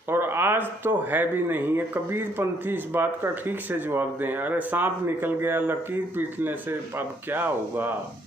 और आज तो है भी नहीं है कबीर पंथी। इस बात का ठीक से जवाब दें। अरे सांप निकल गया लकीर पीटने से, अब क्या होगा?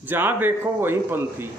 जहाँ देखो वही पंथी।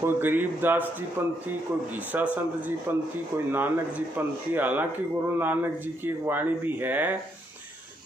कोई गरीबदास जी पंथी, कोई गीसा संत जी पंथी, कोई नानक जी पंथी। हालांकि गुरु नानक जी की एक वाणी भी है,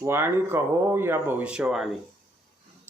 वाणी कहो या भविष्यवाणी,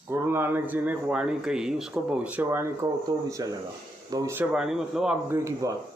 गुरु नानक जी ने एक वाणी कही, उसको भविष्यवाणी कहो तो भी चलेगा। भविष्यवाणी मतलब आगे की बात।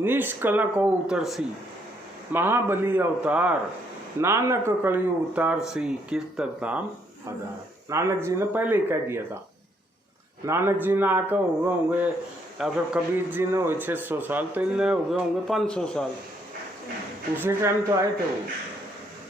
निष्कलंक हो उतरसी महाबली अवतार, नानक कलयुग उतारसी कीर्तन नाम आधार। नानक जी ने पहले ही कह दिया था। नानक जी ने आकर हो गए होंगे, अगर कबीर जी ने हुए 600 साल तो इनने हो गए होंगे 500 साल। उसी टाइम तो आए थे वो,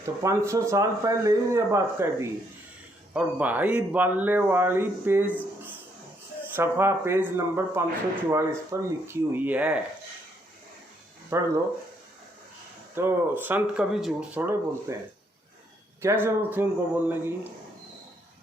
तो 500 साल पहले ही ये बात कह दी। और भाई बाल्ले वाली पेज सफ़ा पेज नंबर 544 पर लिखी हुई है, पढ़ लो। तो संत कभी झूठ थोड़े बोलते हैं, क्या जरूरत थी उनको बोलने की।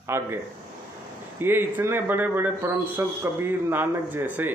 आगे ये इतने बड़े बड़े परम संत कबीर नानक जैसे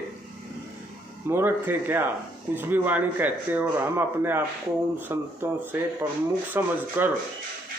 मूर्ख थे क्या, कुछ भी वाणी कहते, और हम अपने आप को उन संतों से प्रमुख समझकर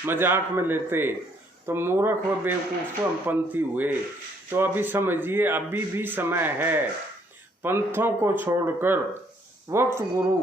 मजाक में लेते, तो मूर्ख व बेवकूफ़ हम पंथी हुए। तो अभी समझिए, अभी भी समय है, पंथों को छोड़कर वक्त गुरु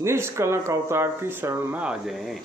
निष्कलंक अवतार की शरण में आ जाएं,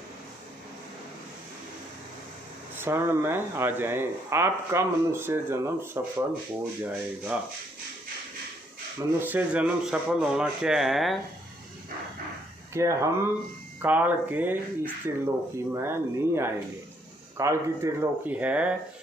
शरण में आ जाएं। आपका मनुष्य जन्म सफल हो जाएगा। मनुष्य जन्म सफल होना क्या है कि हम काल के इस त्रिलोकी में नहीं आएंगे। काल की त्रिलोकी है,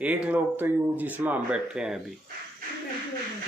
एक लोक तो यू जिसमें हम बैठे हैं अभी,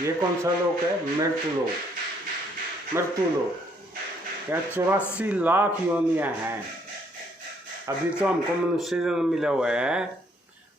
ये कौन सा लोक है? मृत्यु लोक, मृत्यु लोक। यहाँ 84 लाख योनियाँ हैं। अभी तो हमको मनुष्य जन्म मिला हुआ है,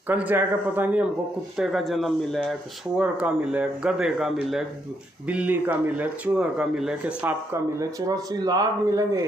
कल जाएगा पता नहीं हमको कुत्ते का जन्म मिला है, सुअर का मिला है, गधे का मिला है, बिल्ली का मिला है, चूहे का मिला है, कि सांप का मिला है। 84 लाख मिलेंगे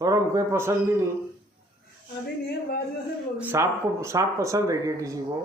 और हमको पसंद भी नहीं। अभी नहीं है, बाद में से बोल। सांप पसंद है क्या किसी को?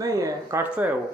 नहीं है, काटता है वो।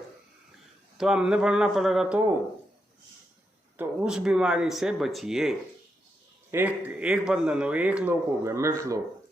तो हमने बढ़ना पड़ेगा। तो उस बीमारी से बचिए। एक बंधन हो, एक लोक हो गया मृत लोक।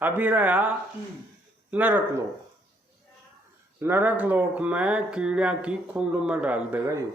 अभी रहा नरक लोक। नरक लोक में कीड़ा की कुंड में डाल देगा यू।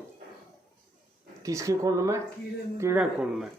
किसकी कुंड में? कीड़ा कुंड में।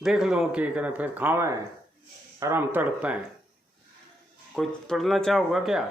देख लो क्या करें, फिर खावे हैं और हम तड़पे हैं। कोई पढ़ना चाहोगा क्या?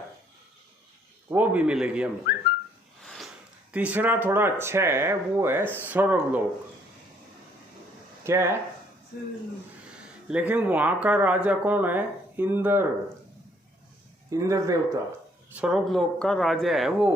वो भी मिलेगी हमको। तीसरा थोड़ा अच्छा है, वो है स्वर्ग लोक। क्या है? लेकिन वहाँ का राजा कौन है? इंद्र देवता स्वर्ग लोक का राजा है वो।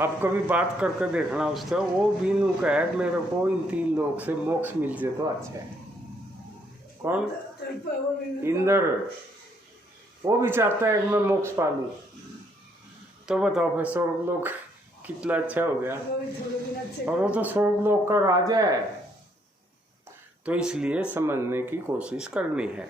आप कभी बात करके देखना उससे, वो भी नू कहे मेरे को इन 3 लोक से मोक्ष मिल जाए तो अच्छा है। कौन? इंद्र। वो भी चाहता है कि मैं मोक्ष पा लूँ। तो बताओ फिर स्वर्ग लोक कितना अच्छा हो गया। और वो तो स्वर्ग लोक का राजा है। तो इसलिए समझने की कोशिश करनी है,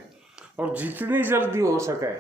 और जितनी जल्दी हो सके।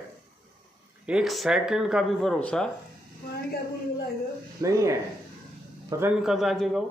1 सेकंड का भी भरोसा नहीं है, पता नहीं कब आ जाएगा वो।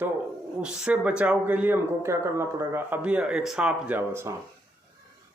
तो उससे बचाव के लिए हमको क्या करना पड़ेगा? अभी एक सांप जाओ, सांप,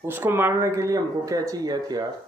उसको मारने के लिए हमको क्या चाहिए हथियार?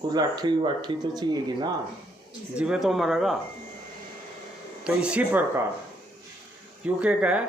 कुछ लाठी वाठी तो चाहिएगी ना, जीवे तो मरेगा। तो इसी प्रकार क्योंकि क्या है,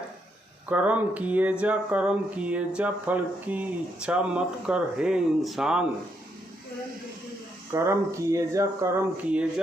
कर्म किए जा फल की इच्छा मत कर हे इंसान। कर्म किए जा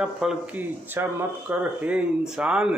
फल की इच्छा मत कर हे इंसान।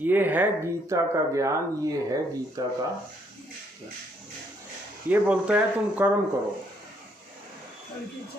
ये है गीता का ज्ञान, ये है गीता का। ये बोलता है तुम कर्म करो,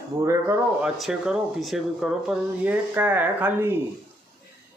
बुरे करो अच्छे करो किसी भी करो, पर ये क्या है खाली,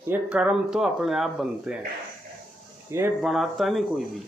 ये कर्म तो अपने आप बनते हैं, ये बनाता नहीं कोई भी।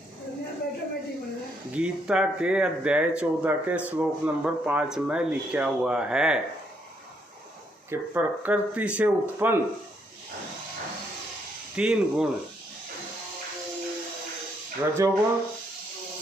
गीता के अध्याय 14 के श्लोक नंबर 5 में लिखा हुआ है कि प्रकृति से उत्पन्न 3 गुण, रजोगुण,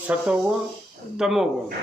सतोगुण, तमोगुण,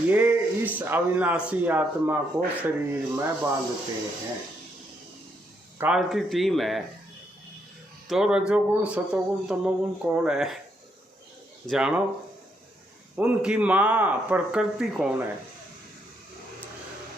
ये इस अविनाशी आत्मा को शरीर में बांधते हैं। काल की टीम है। तो रजोगुण, सतोगुण, तमोगुण कौन है जानो? उनकी माँ प्रकृति कौन है?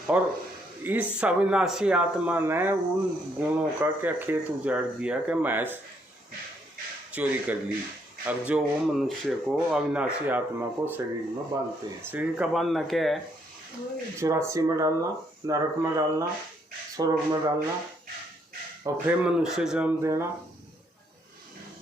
और इस अविनाशी आत्मा ने उन गुणों का क्या खेत उजाड़ दिया कि मैं चोरी कर ली, अब जो वो मनुष्य को अविनाशी आत्मा को शरीर में बांधते हैं। शरीर का बांधना क्या है? 84 में डालना, नरक में डालना, स्वर्ग में डालना और फिर मनुष्य जन्म देना।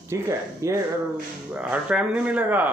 ठीक है, ये हर टाइम नहीं मिलेगा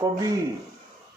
कभी,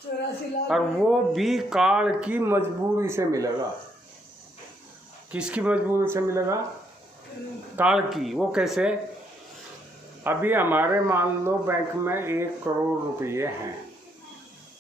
84 लाख और वो भी काल की मजबूरी से मिलेगा। किसकी मजबूरी से मिलेगा? काल की। वो कैसे? अभी हमारे मान लो बैंक में 1 करोड़ रुपये हैं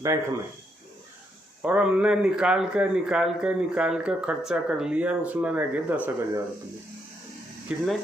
बैंक में, और हमने निकाल के खर्चा कर लिया, और उसमें रह गए 10,000 रुपये। कितने?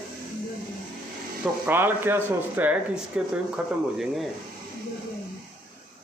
तो काल क्या सोचता है कि इसके तो खत्म हो जाएंगे,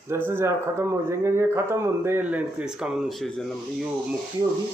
10,000 खत्म हो जाएंगे, ये खत्म होंगे लेंथ इसका मनुष्य जन्म, ये मुक्ति होगी।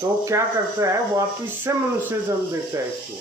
तो क्या करता है? वापिस से मनुष्य जन्म देता है इसको,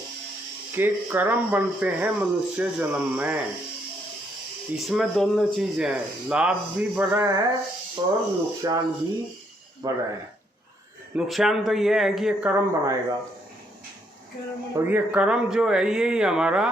कि कर्म बनते हैं मनुष्य जन्म में। इसमें दोनों चीज़ें हैं, लाभ भी बड़ा है और नुकसान भी बड़ा है। नुकसान तो ये है कि ये कर्म बनाएगा, और ये कर्म जो है यही हमारा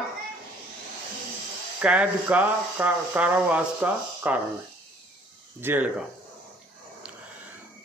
कैद का कारावास का कारण है, जेल का।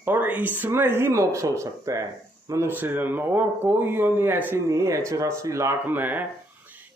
और इसमें ही मोक्ष हो सकता है मनुष्य जन्म, और कोई योनि ऐसी नहीं है 84 लाख में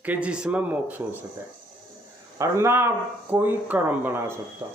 कि जिसमें मोक्ष हो सके। और ना कोई कर्म बना सकता,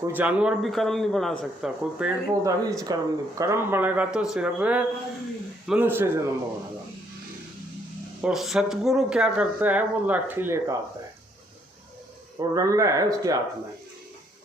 कोई जानवर भी कर्म नहीं बना सकता, कोई पेड़ पौधा भी कर्म नहीं। कर्म बनेगा तो सिर्फ मनुष्य जन्म बनेगा। और सतगुरु क्या करता है? वो लाठी लेकर आता है, और डंडा है उसके हाथ में,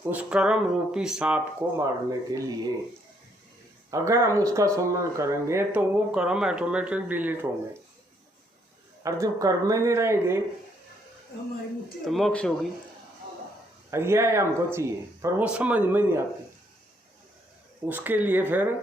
उस कर्म रूपी सांप को मारने के लिए। अगर हम उसका सुमरण करेंगे तो वो कर्म ऑटोमेटिक डिलीट होंगे, और जब कर्म में नहीं रहेंगे हमारी मुक्ति तो मोक्ष होगी। और यह हमको चाहिए, पर वो समझ में नहीं आती। उसके लिए फिर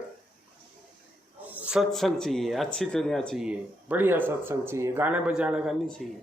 सत्संग चाहिए, अच्छी तरह चाहिए, बढ़िया सत्संग चाहिए, गाने बजाने का नहीं चाहिए।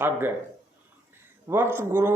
अब गए वक्त गुरु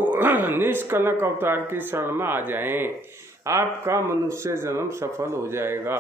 निष्कलंक अवतार की शरण में आ जाएं, आपका मनुष्य जन्म सफल हो जाएगा।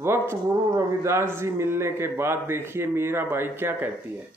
वक्त गुरु रविदास जी मिलने के बाद देखिए मीरा बाई क्या कहती है।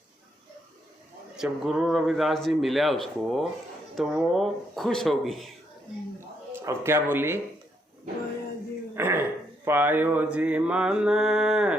जब गुरु रविदास जी मिला उसको तो वो खुश होगी। अब क्या बोली? पायो जी मन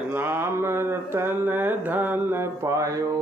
नाम रतन धन पायो,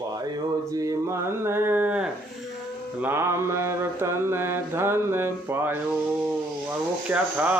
पायो जी मन नाम रतन धन पायो। और वो क्या था?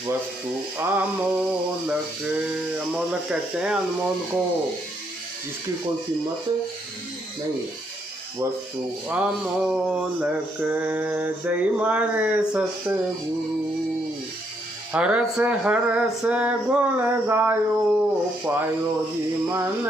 वस्तु अमोलक। अमोलक कहते हैं अनमोल को, जिसकी कोई कीमत नहीं। वस्तु अमोलक दई मारे सतगुरु, हरस हरस गुण गायो, पायो जी मन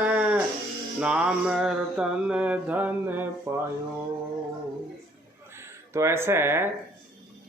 नाम रतन धन पायो। तो ऐसे है,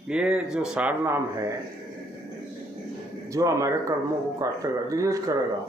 ये जो सार नाम है जो हमारे कर्मों को काटेगा, डिलीट करेगा,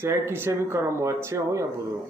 चाहे किसी भी कर्म हो, अच्छे हो या बुरे हो,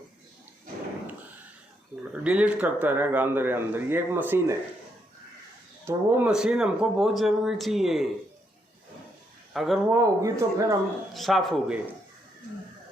डिलीट करता रहेगा अंदर अंदर। ये एक मशीन है, तो वो मशीन हमको बहुत ज़रूरी चाहिए। अगर वो होगी तो फिर हम साफ हो गए,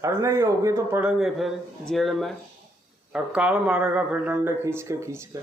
और नहीं होगी तो पड़ेंगे फिर जेल में, और काल मारेगा फिर डंडे खींच के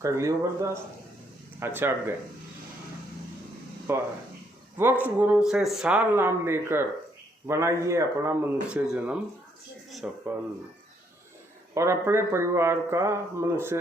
कर लियो बर्दाश्त। अच्छा अब गए वक्त गुरु से सार नाम लेकर बनाइए अपना मनुष्य जन्म सफल, और अपने परिवार का मनुष्य।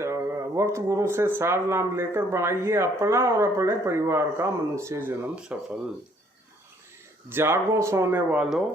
वक्त गुरु से सार नाम लेकर बनाइए अपना और अपने परिवार का मनुष्य जन्म सफल। जागो सोने वालों,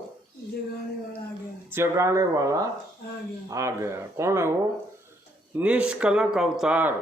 जगाने वाला आ गया, जगाने वाला आ गया। आ गया। कौन है वो? निष्कलंक अवतार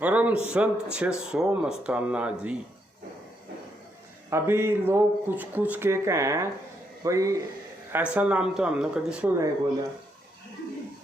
परम संत 600 मस्ताना जी। अभी लोग कुछ कुछ के कहें भाई ऐसा नाम तो हमने कभी सुना ही कोई ना।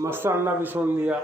मस्ताना भी सुन लिया,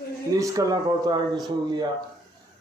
निष्कलंक अवतार भी सुन लिया,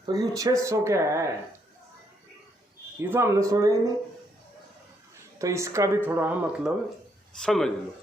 पर ये 600 क्या है? ये तो हमने सुना ही नहीं। तो इसका भी थोड़ा मतलब समझ लो।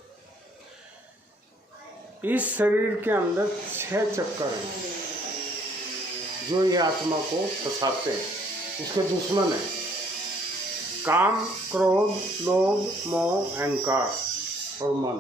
इस शरीर के अंदर 6 चक्कर हैं जो ये आत्मा को फंसाते हैं। इसके दुश्मन है काम, क्रोध, लोभ, मोह, अहंकार और मन।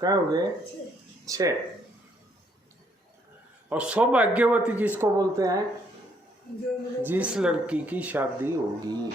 क्या हो गए? 6। और सौभाग्यवती किसको बोलते हैं? जो मतलब जिस लड़की की शादी होगी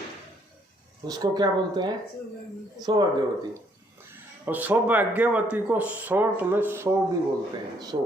उसको क्या बोलते हैं? सौभाग्य सौभाग्यवती। और सौभाग्यवती को शॉर्ट में सौ भी बोलते हैं। सौ,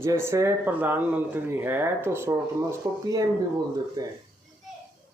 जैसे प्रधानमंत्री है तो शॉर्ट में उसको पीएम भी बोल देते हैं,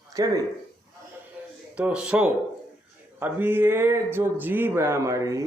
क्या नहीं? तो सौ। अभी ये जो जीभ है हमारी,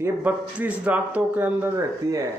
ये 32 दांतों के अंदर रहती है,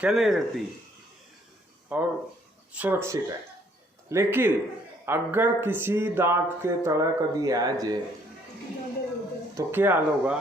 क्या नहीं रहती? और सुरक्षित है। लेकिन अगर किसी दांत के तले कभी आ जाए तो क्या हाल होगा?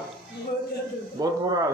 बहुत बुरा हाल।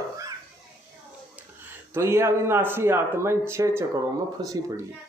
तो ये अविनाशी आत्मा इन 6 चक्रों में फंसी पड़ी है।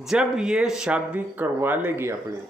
जब ये शादी करवा लेगी अपने,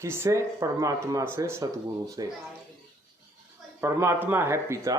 किससे? परमात्मा से, सतगुरु से। परमात्मा है पिता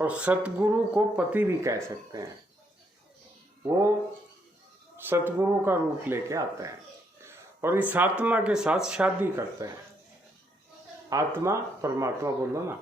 और सतगुरु को पति भी कह सकते हैं। वो सतगुरु का रूप लेके आता है और इस आत्मा के साथ शादी करता है। आत्मा परमात्मा बोलो ना।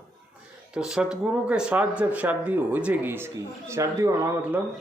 तो सतगुरु के साथ जब शादी हो जाएगी, इसकी शादी होना मतलब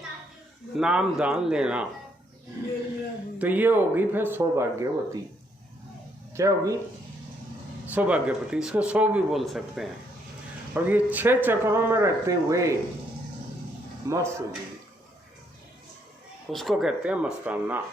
नाम दान लेना, तो ये होगी फिर सौभाग्यवती। क्या होगी? सौभाग्यवती। इसको सौ भी बोल सकते हैं। और ये 6 चक्रों में रहते हुए मस्त होगी, उसको कहते हैं मस्ताना।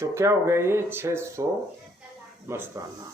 तो क्या हो गया ये? 600 मस्ताना।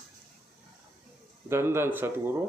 धन धन सतगुरु,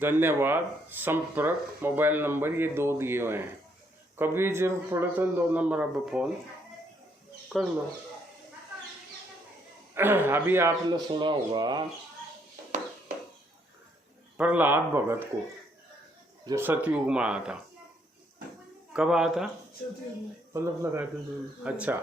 धन्यवाद। संपर्क मोबाइल नंबर ये 2 दिए हुए हैं। कभी जरूरत पड़े तो 2 नंबर अब फोन कर लो। अभी आपने सुना होगा प्रहलाद भगत को, जो सतयुग में आया था। कब आया था? मतलब लगा के। अच्छा,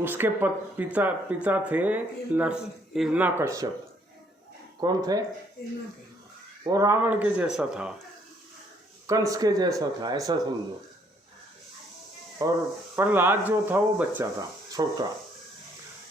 उसके पिता थे हिरण्यकश्यप। कौन थे? वो रावण के जैसा था, कंस के जैसा था, ऐसा समझो। और प्रहलाद जो था वो बच्चा था, छोटा।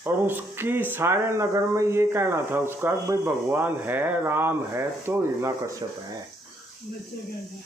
और उसकी सारे नगर में ये कहना था उसका कि भाई भगवान है, राम है तो हिरण्यकश्यप है।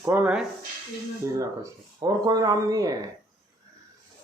कौन है? हिरण्यकश्यप। और कोई नाम नहीं है।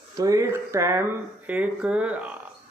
तो एक टाइम एक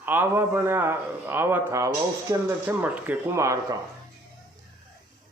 आवा था, उसके अंदर थे मटके कुमार का,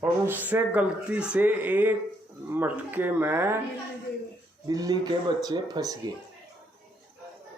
और उससे गलती से एक मटके में बिल्ली के बच्चे फंस गए,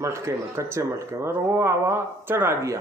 मटके में, कच्चे मटके में, और वो आवा चढ़ा दिया।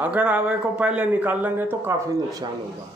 अगर आवे को पहले निकाल लेंगे तो काफ़ी नुकसान होगा।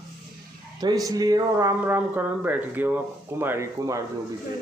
तो इसलिए वो राम राम करने बैठ गए, वो कुमार जो भी थे,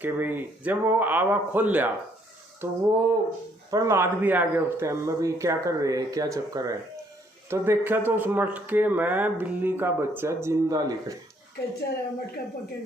कि भाई जब वो आवा खोल लिया तो वो प्रहलाद भी आ गया उस टाइम में, भी क्या कर रहे हैं, क्या चक्कर है। तो देखा तो उस मटके में बिल्ली का बच्चा जिंदा लिख रहे, कच्चा रहा मटका, पके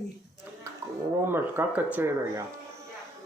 वो मटका कच्चा ही रह गया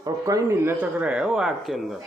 और कई महीने तक रहे वो आग के अंदर।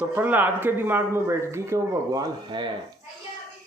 तो प्रहलाद के दिमाग में बैठ गई कि वो भगवान है,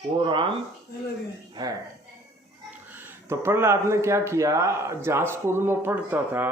वो राम है। तो प्रहलाद ने क्या किया, जहाँ स्कूल में पढ़ता था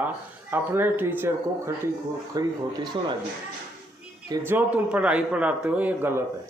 अपने टीचर को खरी खोटी सुना दी कि जो तुम पढ़ाई पढ़ाते हो ये गलत है।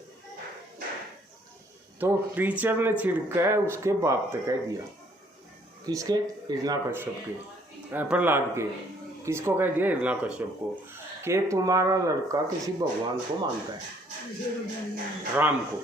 तो टीचर ने छिड़कर उसके बाप तक कह दिया। किसके? हिरण्यकश्यप के, प्रहलाद के। किसको कह दिया? हिरण्यकश्यप को, कि तुम्हारा लड़का किसी भगवान को मानता है, राम को।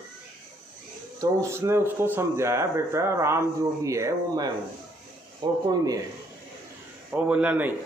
तो उसने उसको समझाया, बेटा राम जो भी है वो मैं हूँ और कोई नहीं है। वो बोला नहीं।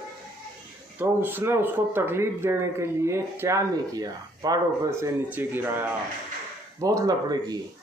तो उसने उसको तकलीफ देने के लिए क्या नहीं किया, पहाड़ों पर से नीचे गिराया, बहुत लफड़े किए।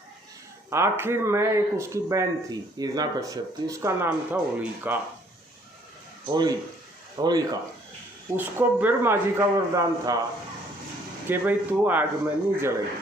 आखिर में एक उसकी बहन थी हिरण्यकश्यप की, उसका नाम था होलिका। उसको ब्रह्मा जी का वरदान था कि भाई तू आग में नहीं जलेगी,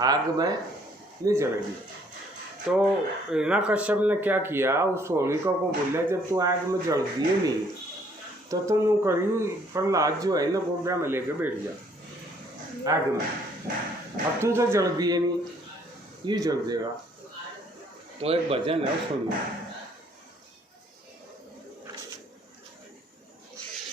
आग में नहीं जलेगी। तो हिरण्यकश्यप ने क्या किया, उस होलिका को बोला जब तू आग में जल दिए नहीं तो तुम यूँ करी, प्रहलाद जो है ना गोब्रा में लेके बैठ जा आग में। अब तू तो जल दिए नहीं, ये जल देगा। तो एक भजन है, सुनिए।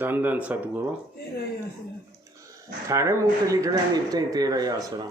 धन धन सतगुरु तेरा ही आसरा थारे मुंह पे लिख रहे हैं इतने ही तेरा ही आसरा।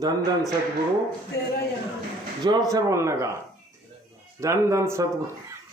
धन धन सतगुरु तेरा ही आसरा जोर से बोलने का। धन धन सतगुरु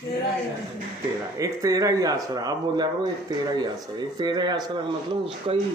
तेरा ही आसरा तेरा, एक तेरा ही आसरा। आप बोला करो एक तेरा ही आसरा। एक तेरा ही आसरा का मतलब उसका ही,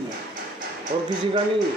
और किसी का नहीं।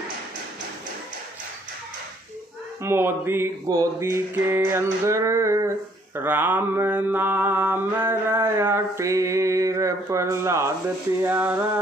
मोदी गोदी के अंदर राम नाम रया टेर, प्रहलाद प्यारा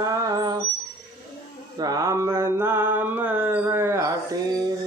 राम नाम रया टेर।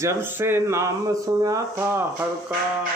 जब से नाम सुना था हर का,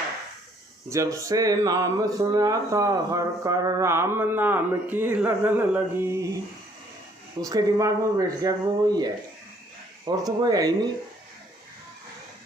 जब से नाम सुना था हर कर, राम नाम की लगन लगी। उसके दिमाग में बैठ गया वो वही है, और तो कोई है ही नहीं।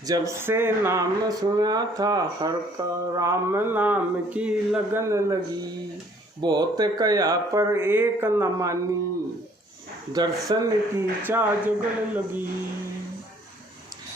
जब से नाम सुना था हर का, राम नाम की लगन लगी। बहुत कया पर एक न मानी, दर्शन की चाह जुगल लगी।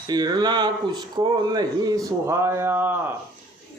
हिरना कुछ को नहीं सुहाया,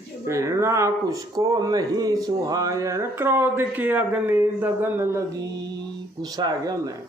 हिरना कुछ को नहीं सुहाया। क्रोध की अग्नि दगन लगी। गुस्सा आ गया उन्हें।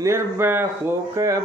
निर्भय होकर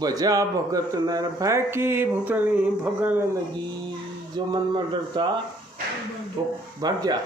बजा भगत नर, भय की भुतनी भगन लगी। जो मन में डरता तो भाग गया।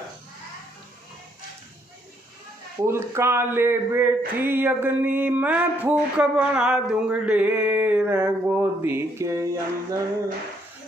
उल्का ले बैठी अग्नि में फूक बना दूंगी ढेर, गोदी के अंदर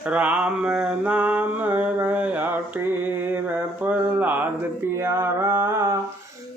राम नाम रया टेर। प्रहलाद प्यारा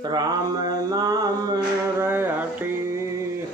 राम नाम रया टेर।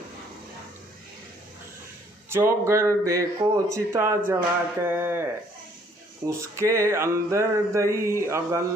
चौगर देखो चिता जला के, उसके अंदर दई अगन।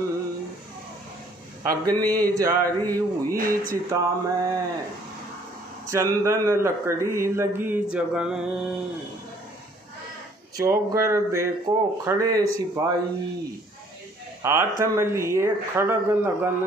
अग्नि जारी हुई चिता में, चंदन लकड़ी लगी जगन। चौगर देखो खड़े सिपाही, हाथ में लिए खड़ग नगन।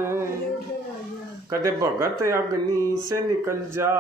कदे भगत अग्नि से निकल जा,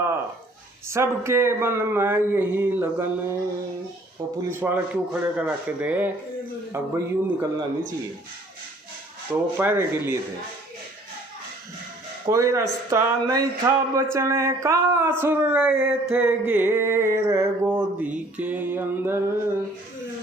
सबके मन में यही लगन। वो पुलिस वाला क्यों खड़े करा के दे? अब भाई यूँ निकलना नहीं चाहिए, तो वो पैरे के लिए थे। कोई रास्ता नहीं था बचने का, सुर रहे थे घेर। गोदी के अंदर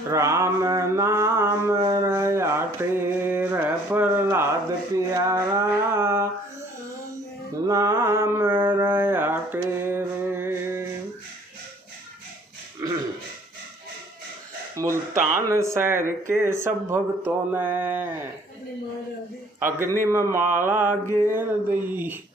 राम नाम रया टेर। प्रहलाद प्यारा नाम रया टेर। मुल्तान शहर के सब भक्तों ने अग्नि में माला घेर दई।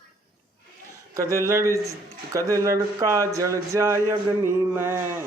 कदे लड़का जल जाए अग्नि में,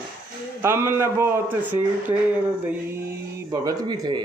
हमने बहुत सी टेर दई। भगत भी थे,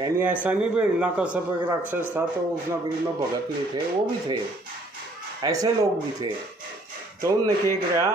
यानी ऐसा नहीं भाई ना का सब एक राक्षस था तो उस नगरी में भगत नहीं थे, वो भी थे, ऐसे लोग भी थे। तो उनने क्या किया?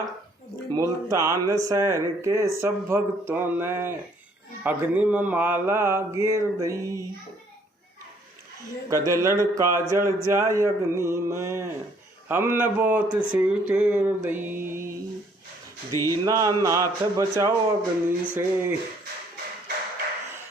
मुल्तान शहर के सब भक्तों ने अग्नि में माला घेर दई। कदे लड़का जल जाए अग्नि में, हमने बहुत सी टेर दई। दीनानाथ बचाओ अग्नि से,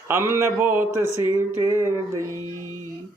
हमने बहुत सी टेर दई।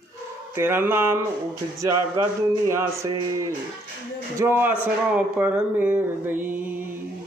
तेरा नाम उठ जागा दुनिया से, जो असरों पर मेर दई।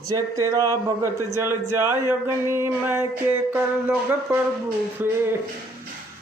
जे तेरा भगत जल जाए अग्नि में, के कर लोग प्रभु फे।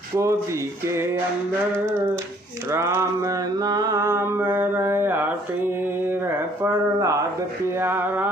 गोदी के अंदर राम नाम रया टेर। प्रहलाद प्यारा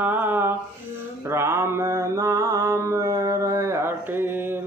राम नाम रया टेर।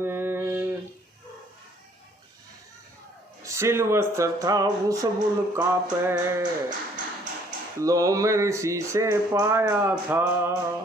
सिलवस्त्र था उस बुलका पे, लोम ऋषि से पाया था।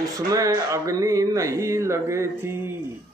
उसमें अग्नि नहीं लगे थी,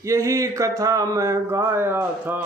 यही कथा मैं गाया था।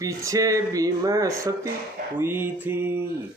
पीछे भी मैं सती हुई थी,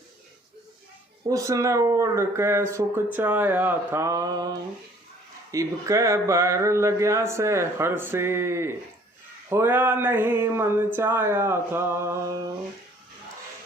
उसने ओढ़ के सुख चाया था। इब के बैर लग्या से हर से, होया नहीं मन चाया था।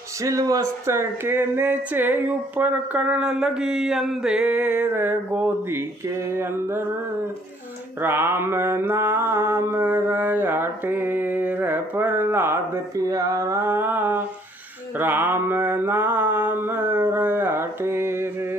शिलवस्त्र के नीचे ऊपर कर्ण लगी अंधेर गोदी के अंदर राम नाम रया टेर प्रहलाद प्यारा राम नाम रया टेर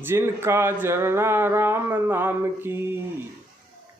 जिनका जरना राम नाम की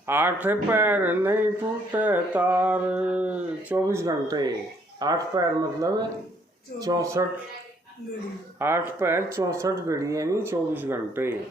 8 पैर नहीं टूटे तार 24 घंटे 8 पैर मतलब 64 8 पैर 64 घड़ी यानी 24 घंटे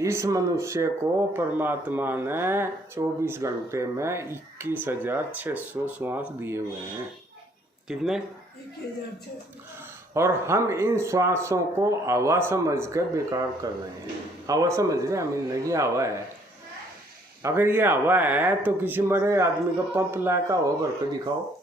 इस मनुष्य को परमात्मा ने 24 घंटे में 21,600 श्वास दिए हुए हैं। कितने? 21,600। और हम इन श्वासों को हवा समझ कर बेकार कर रहे हैं। हवा समझ रहे हैं हम, जिंदगी हवा है। अगर ये हवा है तो किसी मरे आदमी का पंप लाकर हवा भर के दिखाओ।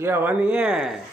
ये हवा नहीं है,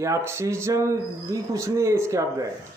ये ऑक्सीजन भी कुछ नहीं है इसके आगे।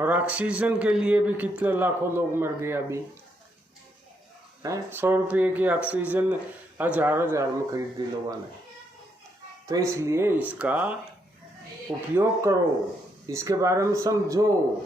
और ऑक्सीजन के लिए भी कितने लाखों लोग मर गए अभी हैं। 100 रुपये की ऑक्सीजन 1000 में खरीद दी लोगों ने। तो इसलिए इसका उपयोग करो, इसके बारे में समझो।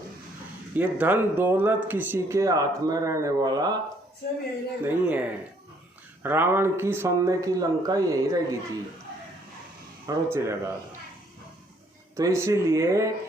ये धन दौलत किसी के हाथ में रहने वाला सब यही नहीं है। रावण की सोने की लंका यही रह गई थी और वो चला गया। तो इसीलिए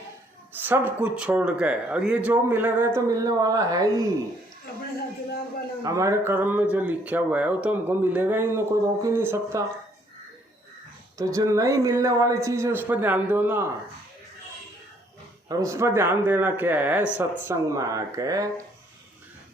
सब कुछ छोड़ के, और ये जो मिलेगा तो मिलने वाला है ही। अपने साथ राम का नाम हमारे कर्म में जो लिखा हुआ है वो तो हमको मिलेगा ही, ना कोई रोक ही नहीं सकता। तो जो नहीं मिलने वाली चीज़ है उस पर ध्यान दो ना। और उस पर ध्यान देना क्या है? सत्संग में आके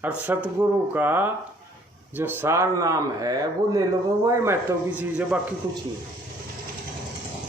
और सतगुरु का जो सार नाम है वो ले लो। वही महत्व की चीज़ है, बाकी कुछ नहीं।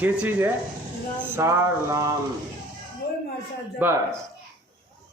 क्या चीज़ है? सार नाम, वो हमारे साथ जा- बस।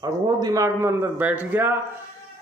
और वो दिमाग में अंदर बैठ गया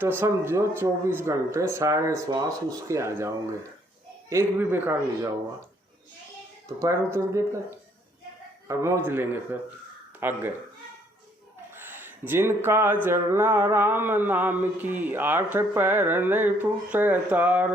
तो समझो 24 घंटे सारे श्वास उसके आ जाओगे, एक भी बेकार नहीं जाओगा। तो पैर उतर गए फिर और मौज लेंगे फिर आगे। जिनका जरना राम नाम की 8 पैर नहीं टूटे तार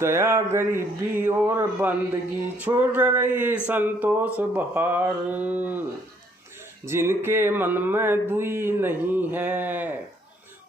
दया गरीबी और बंदगी छोड़ रही संतोष बहार जिनके मन में दुई नहीं है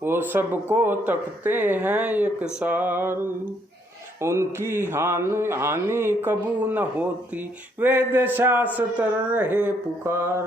वो सबको तकते हैं एक सार उनकी हानि कबू न होती वेद शास्त्र रहे पुकार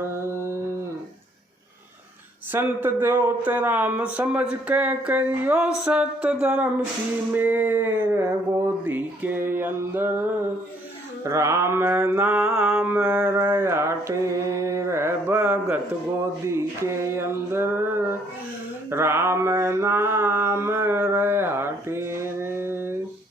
संत देवते राम समझ के करियो सत्य धर्म की मेरे गोदी के अंदर राम नाम रया टेरे भगत गोदी के अंदर राम नाम रया टेरे।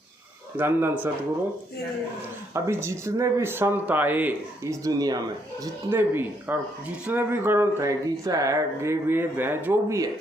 धन धन सतगुरु। अभी जितने भी संत आए इस दुनिया में, जितने भी और जितने भी ग्रंथ है, गीता है, वेद है, जो भी है,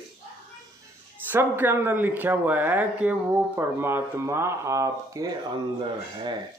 सब के अंदर लिखा हुआ है कि वो परमात्मा आपके अंदर है,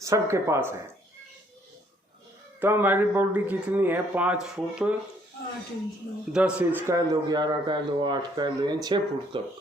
सबके पास है। तो हमारी बॉडी कितनी है? 5 फुट 8 इंच 10 इंच का लो, 11 का लो, 8 का लो, यानी 6 फुट तक।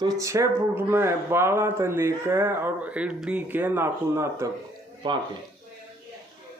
तो 6 फुट में बाड़ा से लेकर और एडी के नाखूना तक पाके,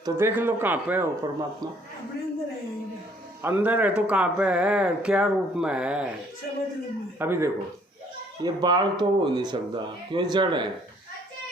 तो देख लो कहाँ पे है वो परमात्मा। अपने अंदर है, यहीं पे अंदर है तो कहाँ पे है? क्या रूप में है? सबद रूप में। अभी देखो, ये बाल तो हो नहीं सकता, ये जड़ है।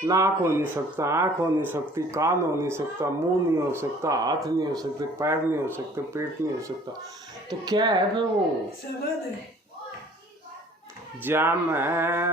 नाक हो नहीं सकता, आँख हो नहीं सकती, कान हो नहीं सकता, मुंह नहीं हो सकता, हाथ नहीं हो सकते, पैर नहीं हो सकते, पेट नहीं हो सकता। तो क्या है फिर वो? सबद है। जाम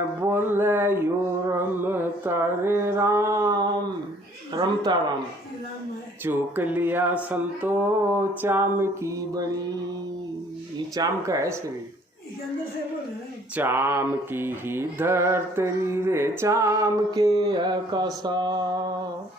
बोले यो रमता रे राम, रमता राम राम है। चूक लिया संतो चाम की बड़ी। ये चाम का है शरीर, इसके अंदर से बोल रहा है। चाम की ही धरती रे चाम के आकाशा,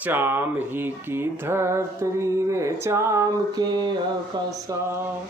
चाम ही की धरती रे चाम के आकाशा,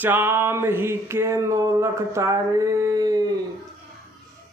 चाम ही के 9 लाख तारे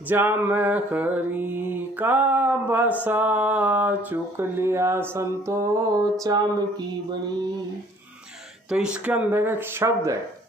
जाम खरी का बसा चुक लिया संतो चाम की बड़ी। तो इसके अंदर एक शब्द है,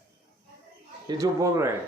ये जो बोल रहे हैं,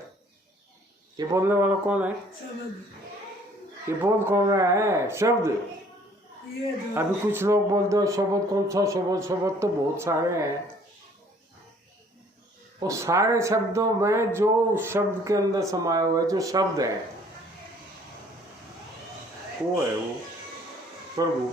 ये बोलने वाला कौन है? सबद। ये बोल कौन रहा है? शब्द। ये जो अभी कुछ लोग बोलते हो शब्द कौन सा शब्द? शब्द तो बहुत सारे हैं। वो सारे शब्दों में जो उस शब्द के अंदर समाया हुआ है, जो शब्द है वो है वो प्रभु।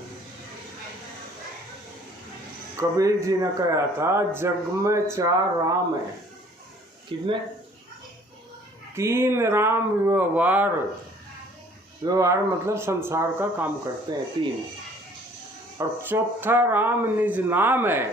कबीर जी ने कहा था जग में 4 राम है। कितने? 3 राम व्यवहार, व्यवहार मतलब संसार का काम करते हैं 3, और 4था राम निज नाम है।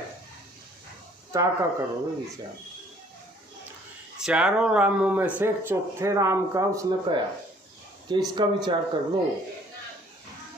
ताका करोगे विचार। 4 रामों में से 4थे राम का उसने कहा कि इसका विचार कर लो।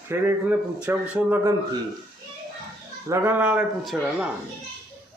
फिर एक ने पूछा, उसको लगन थी, लगन वाले पूछेगा ना,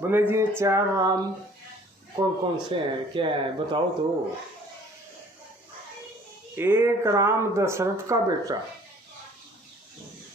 बोले जी ये 4 राम कौन कौन से हैं, क्या है बताओ तो। एक राम दशरथ का बेटा,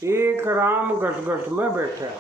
एक राम गटगट में बैठा,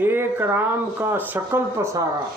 एक राम का शकल पसारा,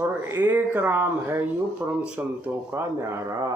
और एक राम है यू परम संतों का न्यारा।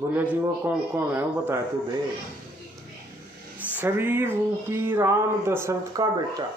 बोले जी वो कौन कौन है, वो बताए तो दे। शरीर रूपी राम दशरथ का बेटा,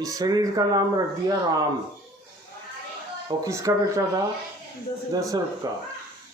इस शरीर का नाम रख दिया राम, और किसका बेटा था? दशरथ का।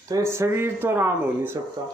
तो ये शरीर तो राम हो नहीं सकता,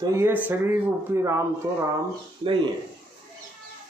तो ये शरीर रूपी राम तो राम नहीं है।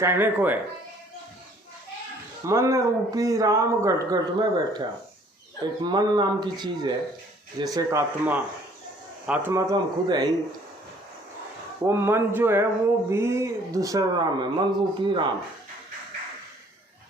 कहने को है मन रूपी राम गटगट में बैठा। एक मन नाम की चीज है, जैसे एक आत्मा, आत्मा तो हम खुद है ही, वो मन जो है वो भी दूसरा राम है, मन रूपी राम।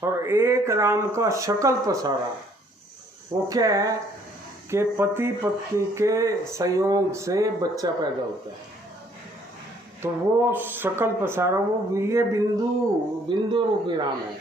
और एक राम का शकल पसारा, वो क्या है कि पति पत्नी के संयोग से बच्चा पैदा होता है, तो वो शकल पसारा वो ये बिंदु रूपी राम है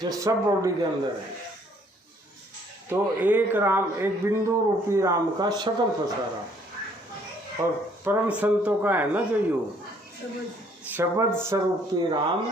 जो सब बॉडी के अंदर है। तो एक राम, एक बिंदु रूपी राम का शकल पसारा, और परम संतों का है ना जो यू शब्द स्वरूपी राम,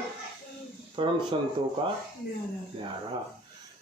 परम संतों का न्यारा।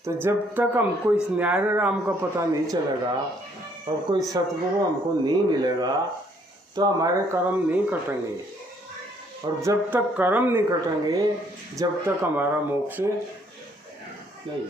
तो जब तक हमको इस न्यारे राम का पता नहीं चलेगा और कोई सतगुरु हमको नहीं मिलेगा, तो हमारे कर्म नहीं कटेंगे, और जब तक कर्म नहीं कटेंगे जब तक हमारा मोक्ष नहीं।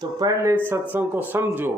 तो पहले सत्संग को समझो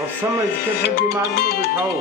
और समझ के फिर दिमाग में बिठाओ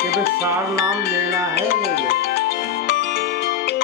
कि भाई सार नाम लेना है ले लो।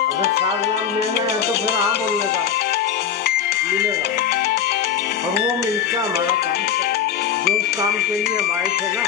अगर सार नाम लेना है तो फिर हाँ बोलने का मिलेगा, और वो मिलता हमारा काम, जो उस काम के लिए हम आए थे ना,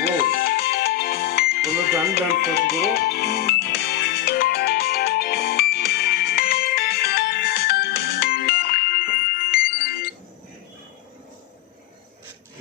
वो बोलो धन धन सतगुरु।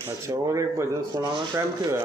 अच्छा, और एक भजन सुनाना। टाइम क्यों है?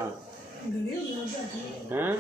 हैं?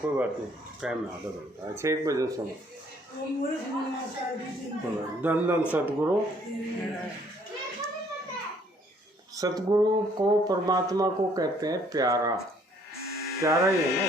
कोई बात नहीं, टाइम आधा घंटा। अच्छा, एक भजन सुनो। धन धन सतगुरु। सतगुरु को, परमात्मा को कहते हैं प्यारा। प्यारा ही है ना।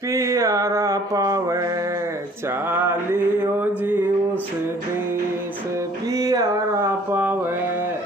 प्यारा पावे चालियो जी उस देश, प्यारा पावे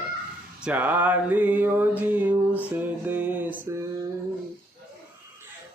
चालियो जी उस देश।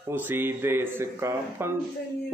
उसी देश का पंथ,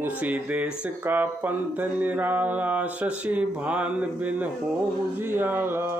उसी देश का पंथ निराला, शशि भान बिन हो उजियाला।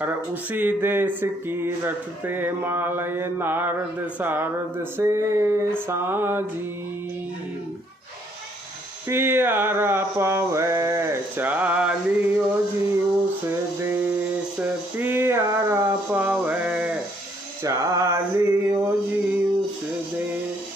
अरे उसी देश की रटते मालय नारद सारद से साजी। प्यारा पावे चालियो जी उस देश, प्यारा पावे चालियो जी उस देश।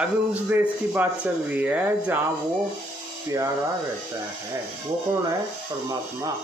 अभी उस देश की बात चल रही है जहाँ वो प्यारा रहता है। वो कौन है? परमात्मा।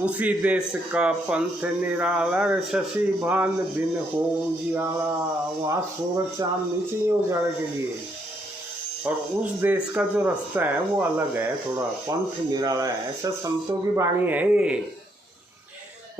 उसी देश का पंथ निराला, शशि भान बिन हो उजियाला। वहाँ सूरज चांद नहीं चाहिए उजाले के लिए, और उस देश का जो रास्ता है वो अलग है, थोड़ा पंथ निराला है। ऐसा संतों की वाणी है ये।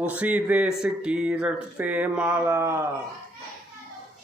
उसी देश की रटते माला,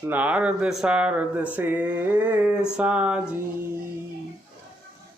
नारद सारद से साजी।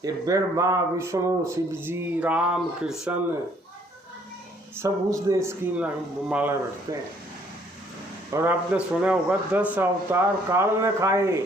ये ब्रह्मा विष्णु शिव जी राम कृष्ण सब उस देश की माला रखते हैं। और आपने सुना होगा 10 अवतार काल ने खाए।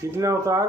कितने अवतार?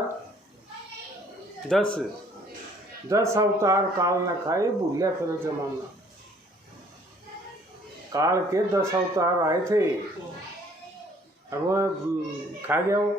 10 अवतार काल ने खाए। भूलिया फिर जमाना, काल के 10 अवतार आए थे, अब वो खा गया वो।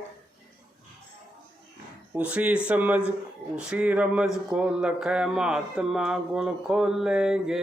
उसी रमज को लखे महात्मा गुण खोलेंगे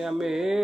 हमेशा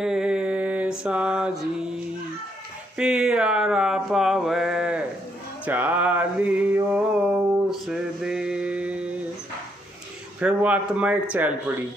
जी। प्यारा पावे चालियो उस देश। फिर वो आत्मा एक चल पड़ी,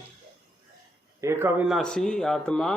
एक अविनाशी आत्मा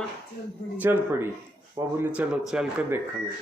चल पड़ी। वो बोली चलो चल के देखेंगे।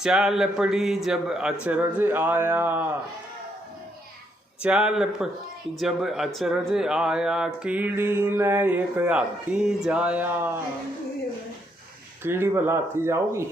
चाल पड़ी जब अचरज आया, जब अचरज आया, कीड़ी ने एक हाथी जाया। कीड़ी वाला हाथी जाओगी,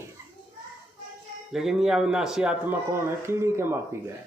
लेकिन ये अविनाशी आत्मा कौन है? कीड़ी के माफी गए।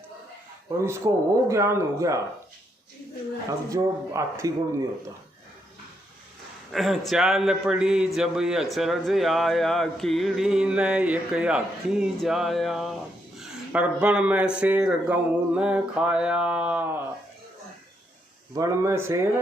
और इसको वो ज्ञान हो गया अब जो हाथी को भी नहीं होता। चाल पड़ी जब अचरज आया, कीड़ी ने एक हाथी जाया। और बन में शेर गऊ ने खाया। बन में शेर,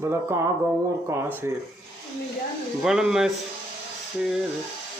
बोला कहाँ गऊ और कहाँ शेर? बन में शेर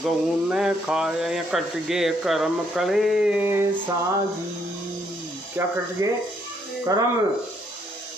गऊ ने खाया। या कट गए कर्म कले साजी। क्या कट गए? कर्म।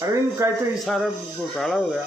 अरे इनका तो इशारा घोटाला हो गया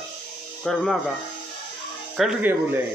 कर्मा का, कट गए बोले।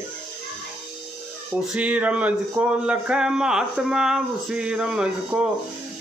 उसी रमज को लख महात्मा, उसी रमज को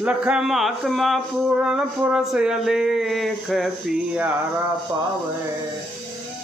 लख महात्मा, पूर्ण पुरस अलेख पियारा पावे।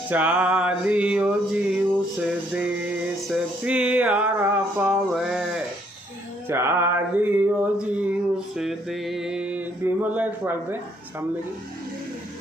चालियो जी उस देश पियारा पावे। चालियो जी उस देश। बीमो लाइट पाल दे सामने की,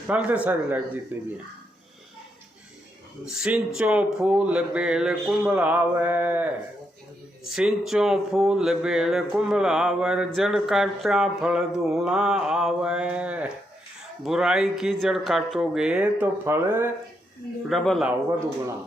पाल दे सारी लाइट जितनी भी हैं। सिंचो फूल बेल कुंभलावे, सिंचो फूल बेल कुंभलावर, जड़ काटा फल दूना आवे। बुराई की जड़ काटोगे तो फल डबल आओगा, दुगुना।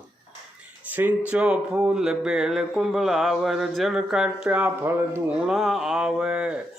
सिंचो फूल बेल कुंभलावर, जड़ काटा फल दूना आवे।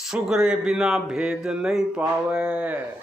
सुगरे बिना भेद नहीं पावे।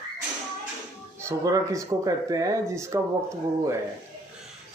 सुग्र किसको कहते हैं? जिसका वक्त गुरु है।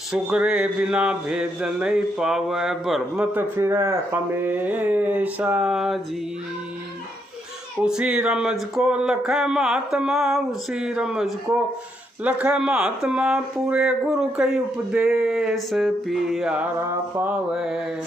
सुग्रे बिना भेद नहीं पावे, भरमत फिरे हमेशा जी। उसी रमज को लखे महात्मा, उसी रमज को लखे महात्मा, पूरे गुरु के उपदेश पियारा पावे।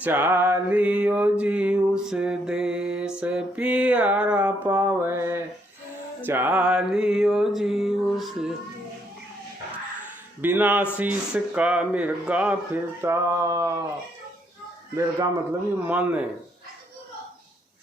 चालियो जी उस देश पियारा पावे। चालियो जी उस बिना शीश का मिर्गा फिरता। मिर्गा मतलब ये मन है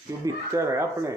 जो भीतर है अपने।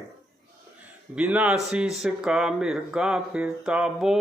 बिना शीश का मिर्गा फिरता, बो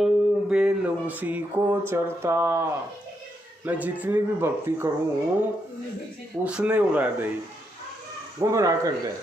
बेल उसी को चढ़ता। मैं जितनी भी भक्ति करूं उसने उड़ा दे, गुमराह कर दे।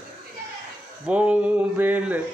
बो बेल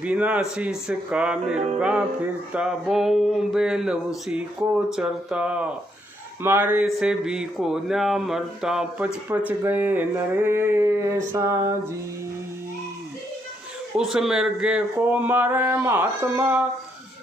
बिना शीश का मिर्गा फिरता, बो बेल उसी को चरता। मारे से भी को न मरता, पच पच गए नरेशा जी। उस मिर्गे को मारे महात्मा,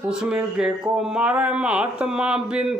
उस मिर्गे को मारे महात्मा, बिन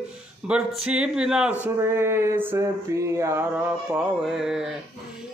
बर्छी बिना सुरेश पियारा पावे।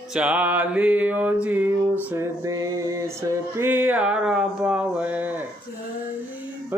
चालियो जी उस देश पियारा पावे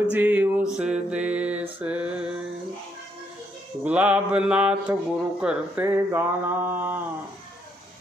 जी उस देश। गुलाब नाथ गुरु करते गाना,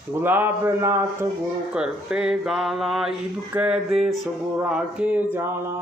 गुलाब नाथ गुरु करते गाना, इब के देश गुरा के जाना।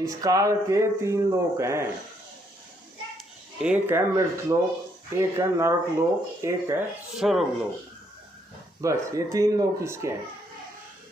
इस काल के 3 लोक हैं, एक है मृत लोक, एक है नरक लोक, एक है स्वर्ग लोक। बस ये 3 लोक इसके हैं।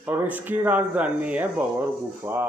और इसकी राजधानी है भंवर गुफा।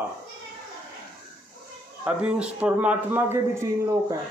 अभी उस परमात्मा के भी 3 लोक हैं,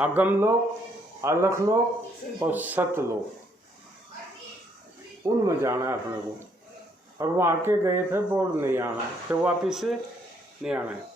अगम लोक, अलख लोक और सतलोक। उनमें जाना है अपने को। और वहाँ के गए थे बोर्ड नहीं आना है, तो वापिस से नहीं आना है।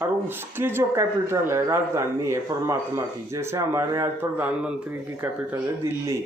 और उसकी जो कैपिटल है, राजधानी है परमात्मा की, जैसे हमारे आज प्रधानमंत्री की कैपिटल है दिल्ली,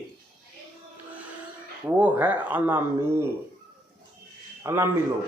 वो है अनामी, अनामी लोग।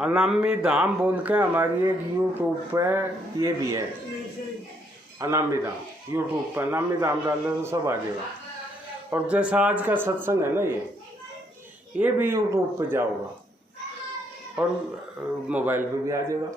अनामी धाम बोल के हमारी एक यूट्यूब पे ये भी है, अनामी धाम। यूट्यूब पर अनामी धाम डाल दे तो सब आ जाएगा। और जैसा आज का सत्संग है ना, ये भी यूट्यूब पे जाओगा और मोबाइल पे भी आ जाएगा,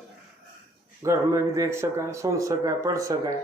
घर में भी देख सकें, सुन सकें, पढ़ सकें।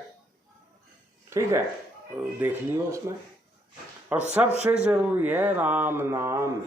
ठीक है, देख लियो उसमें। और सबसे ज़रूरी है राम नाम,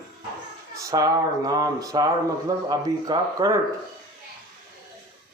सार नाम। सार मतलब अभी का कर्म,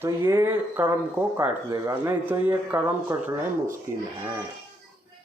तो ये कर्म को काट देगा, नहीं तो ये कर्म कटने मुश्किल है।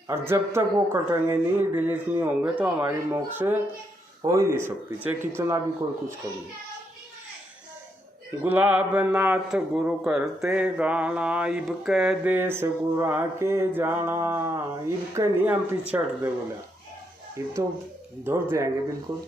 और जब तक वो कटेंगे नहीं, डिलीट नहीं होंगे, तो हमारी मोक्ष हो ही नहीं सकती, चाहे कितना भी कोई कुछ कर ले। गुलाब नाथ गुरु करते गाना, इब के देश गुरा के जाना। इब के नहीं हम पीछे हट दे बोला, इब तो दौड़ जाएंगे बिल्कुल।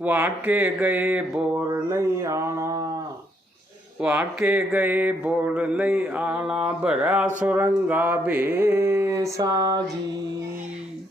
वहाँ के गए बोर नहीं आना, वहाँ के गए बोर नहीं आना, बड़ा सुरंगा बेसा जी।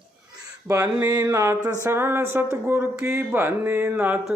बन्नी नाथ शरण सतगुरु की, बन्नी नाथ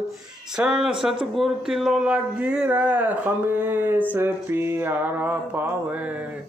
शरण सतगुरु की, लोला गिरे हमेश प्यारा पावे।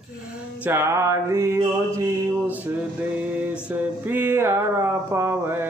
चालियो जी उस देश प्यारा पावे,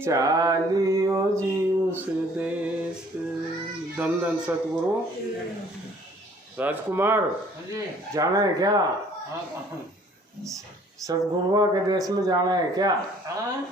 चालियो जी उस देश। धन धन सतगुरु। राजकुमार हाँ जी। जाना है क्या? हाँ सतगुरुआ के देश में जाना है क्या? हाँ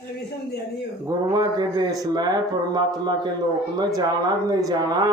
अभी समझा नहीं हो। गुरुआ के देश में, परमात्मा के लोक में जाना नहीं जाना?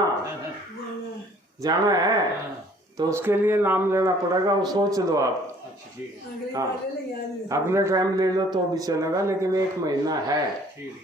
जाना है। हाँ। तो उसके लिए नाम लेना पड़ेगा, वो सोच लो आप। अच्छा ठीक है। अगली हाँ। बार ले लेंगे, आज नहीं। अगले टाइम ले लो तो भी चलेगा, लेकिन 1 महीना है। ठीक है।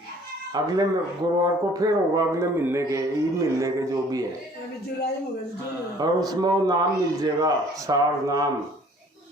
अगले गुरुवार को फिर होगा, अगले महीने के, ईद महीने के जो भी है। अभी जुलाई में होगा, जून में। और उसमें वो नाम मिल जाएगा, सार नाम।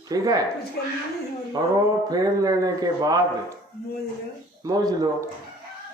ठीक है। कुछ करना नहीं, और वो फिर लेने के बाद मौज लो। मौज लो।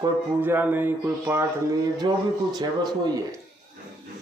कोई पूजा नहीं, कोई पाठ नहीं, जो भी कुछ है बस वही है।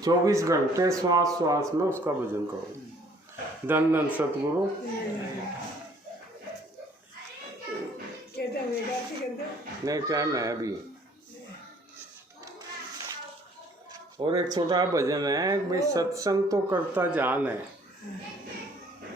24 घंटे श्वास श्वास में उसका भजन करो। धन धन सतगुरु। कहते हैं आरती करते हैं। नहीं, टाइम है अभी। और एक छोटा भजन है, भाई सत्संग तो करता जान है,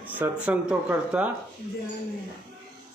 सत्संग तो करता ध्यान है,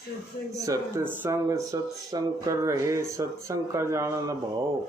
सत्संग का सत्संग, सत्संग कर रहे सत्संग का जाना न भाव।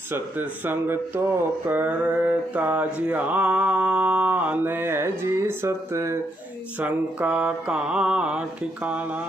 सत्संग तो करता जियान है जी, सत्संग का कहाँ ठिकाना।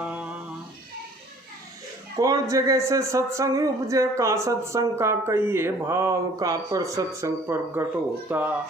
कौन जगह से सत्संग उपजे, कहाँ सत्संग का कहिए भाव। कहाँ पर सत्संग प्रगट होता,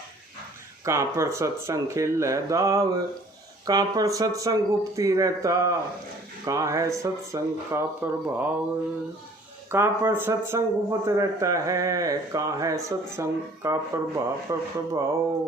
कहाँ पर सत्संग खेल दाव। कहाँ पर सत्संग गुप्ती रहता, कहाँ है सत्संग का प्रभाव। कहाँ पर सत्संग गुप्त रहता है, कहाँ है सत्संग का प्रभाव।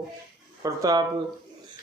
प्रताप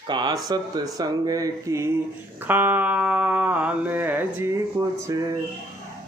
कहाँ सत्संग की खान है जी, कुछ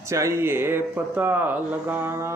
चाहिए पता लगाना।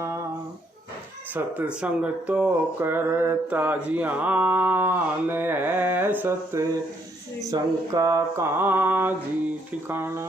सत्संग तो करता जियान है, सत्संग का कहाँ जी ठिकाना।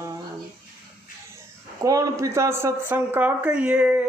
कौन पिता सत्संग का कहिए,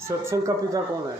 सत्संग का पिता कौन है?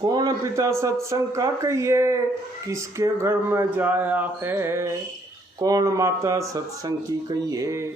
कौन पिता सत्संग का कहिए, किसके घर में जाया है। कौन माता सत्संग की कहिए,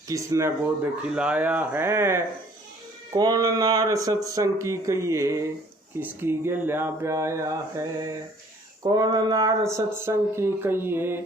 किसने गोद खिलाया है। कौन नार सत्संग की कहिए, किसकी गल्या ब्याया है। कौन नार सत्संग की कहिए,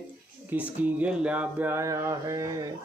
किसकी गल्या ब्याया है।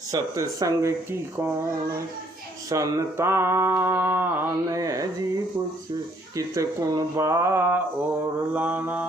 सत्संग की कौन संतान है जी, कुछ कित कुणबा और लाना।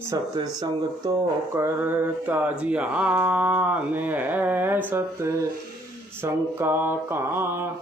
सत्संग तो करता जियान है, सत्संग का कहाँ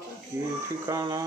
ठिकाना।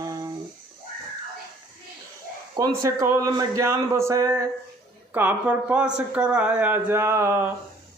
कौन से कौल में ज्ञान बसे, कहाँ पर पास कराया जा।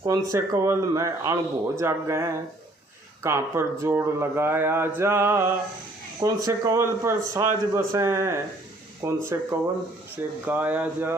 कौन से कवल में अनुभव जागे, कहाँ पर जोड़ लगाया जा, कौन से कवल पर साज बसें, कौन से कवल से गाया जा,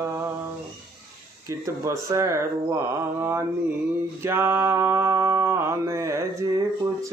कित बसे रुआनी जान है जी कुछ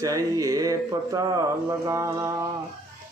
चाहिए पता लगाना,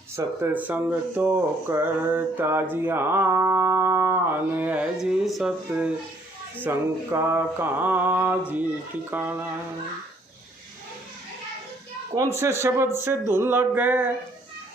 सत्संग तो करता जियान है जी सत्संग का कहाँ जी ठिकाना। कौन से शब्द से धुन लग गए,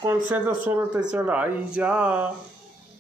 कौन से तो सुरत चढ़ाई जा,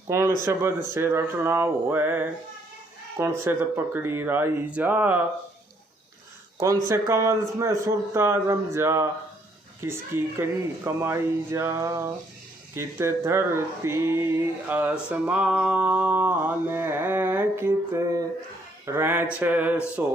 कौन शब्द से रटना होए, कौन से तो पकड़ी राई जा, कौन से कमल में सुरता रम जा, किसकी करी कमाई जा, कित धरती आसमान है, कित रैछ सो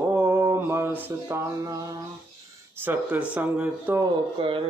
मस्ताना, सत्संग तो कर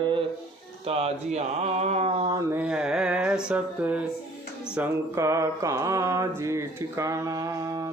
ताजियान है, सत्संग का कहाँ जी ठिकाना।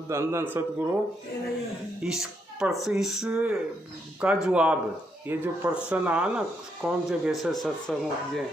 धन धन सतगुरु। इस का जवाब, ये जो प्रश्न आ ना कौन जगह से सत्संग उपजे,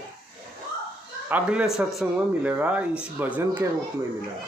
अगले सत्संग में मिलेगा, इस भजन के रूप में मिलेगा।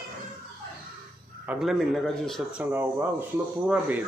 अगले महीने का जो सत्संग होगा उसमें पूरा भेद,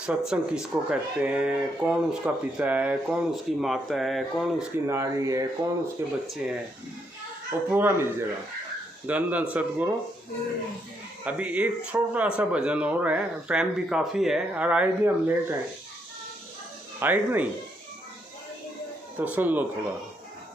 सत्संग किसको कहते हैं, कौन उसका पिता है, कौन उसकी माता है, कौन उसकी नारी है, कौन उसके बच्चे हैं, वो पूरा मिल जाएगा। धन धन सतगुरु। अभी एक छोटा सा भजन और है, टाइम भी काफ़ी है और आए भी हम लेट हैं, आए कि नहीं, तो सुन लो थोड़ा,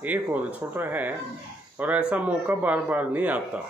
एक और छोटा है और ऐसा मौका बार बार नहीं आता।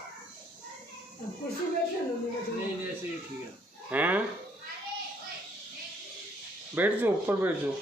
नहीं ऐसे ही ठीक है। हैं, बैठ जाओ, ऊपर बैठ जाओ।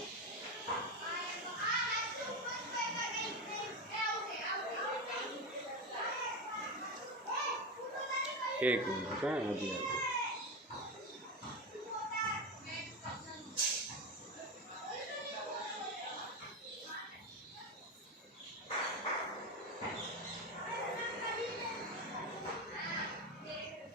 एक मिनट है, अभी आगे।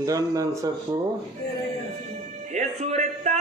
धन धन सतगुरु। हे सुरता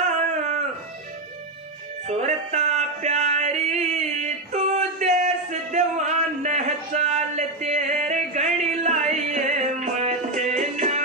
सुरता प्यारी, तू देश दीवान है, चाल तेरे घड़ी लाइए मते ना।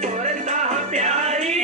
सुरता प्यारी,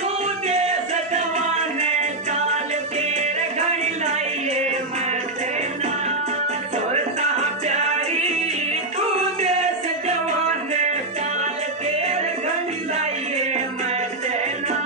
तू देश दीवान है, चाल तेरे घड़ी लाइए मते ना। सुरता प्यारी, तू देश दीवान है, चाल तेरे घड़ी लाइए मते ना।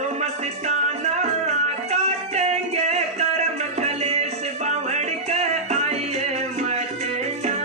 तो मस्ताना काटेंगे कर्म कलेश बावड़ के आइए मचना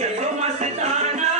तो मस्ताना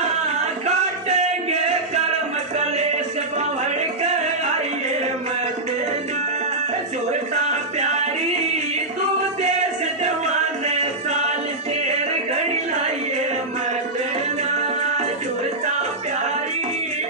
काटेंगे कर्म कलेश बावड़ के आइए मचना सुरता प्यारी तू देश जवान साल शेर घड़ी लाइए मचना सुरता प्यारी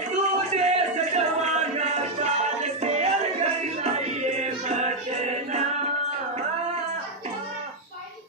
तू देश जवान साल शेर घड़ी लाइए मचना।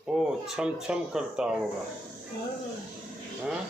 ओ छम छम करता होगा, हाँ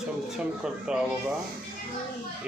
छम छम करता होगा।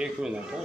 एक मिनट है।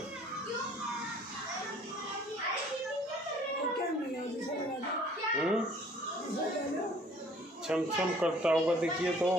छम छम करता होगा, देखिए तो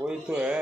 वही तो है।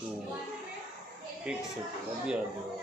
तो एक सेकंड अभी आ जाओ।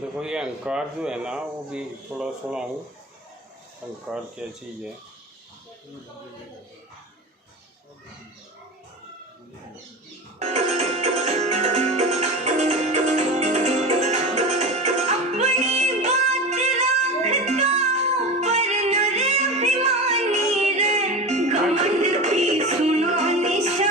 देखो ये अहंकार जो है ना, वो भी थोड़ा सुना हूँ। अहंकार क्या चीज़ है?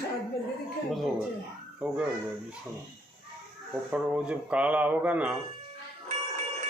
सात बंदे दिखे बस हो गया हो गया हो गया जी सुनो ऊपर वो जब काला होगा ना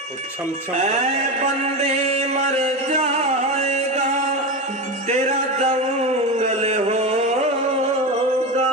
तो छम छम बंदे मर जाएगा तेरा जंगल होगा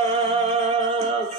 बस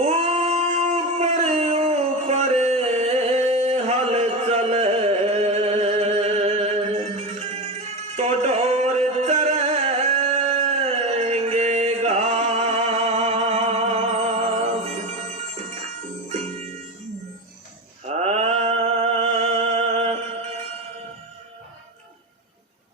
ऊपर ऊपर हल चले तो डोर चरेंगे घास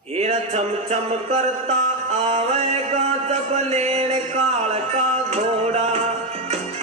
हीरा चम चम करता आवेगा जब लेन काल का घोड़ा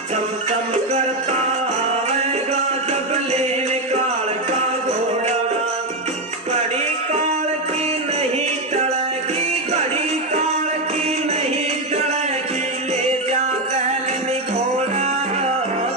चम चम करता आवेगा जब लेन काल का घोड़ा घड़ी काल की नहीं टलेगी घड़ी काल की नहीं टलेगी ले जा कहलनी घोड़ा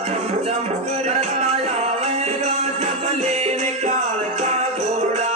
चम चम करता आवेगा जब लेन काल का घोड़ा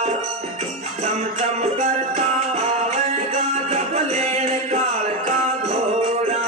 चम चम करता आवेगा जब लेन काल का घोड़ा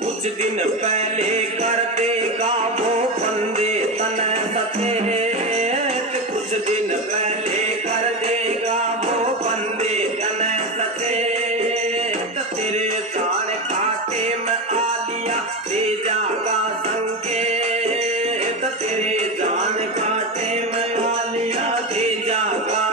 कुछ दिन पहले कर देगा वो बंदे तन सचेत कुछ दिन पहले कर देगा वो बंदे तन सचेत तेरे जान काटे में आलिया ले जागा संकेत तेरे जान काटे में आलिया ले जागा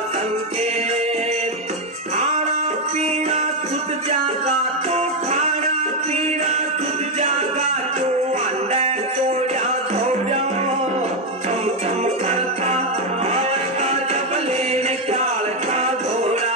संकेत खाना पीना छूट जागा तो खाना पीना छूट जागा तो अंडे तोड़ा धोड़ा चम चम करता आएगा जब लेन काल का घोड़ा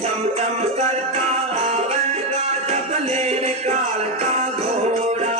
चम चम करता आएगा जब लेन काल का घोड़ा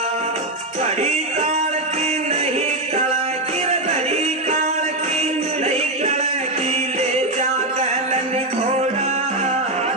घड़ी काल की नहीं टलेगी घड़ी काल की नहीं टलेगी ले जा कहलनी घोड़ा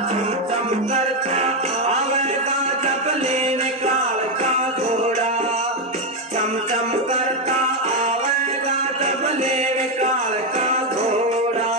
चम चम करता आवेगा जब लेन काल का घोड़ा चम चम करता आवेगा जब लेन काल का घोड़ा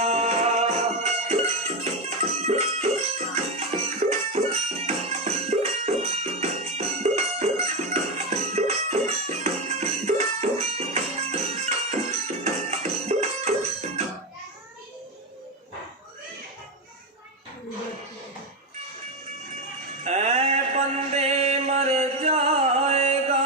बंदे मर जाएगा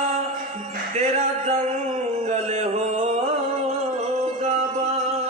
तेरा जंगल होगा बस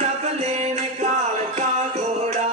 जब लेन काल का घोड़ा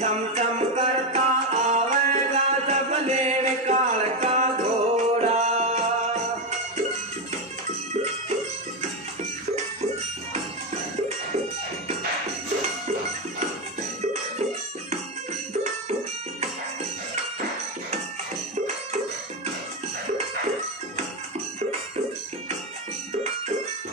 चम चम करता आवेगा जब लेन काल का घोड़ा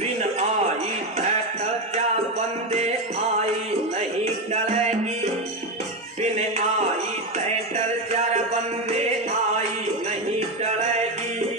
बिन आई बैठल क्या बंदे आई नहीं टलेगी बिन आई बैठल चार बंदे आई नहीं टलेगी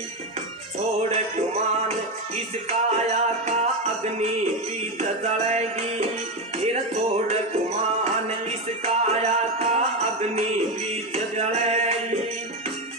छोड़ गुमान इस काया का अग्नि पीत जलेगी फिर छोड़ गुमान इस काया का अग्नि पीत जलेगी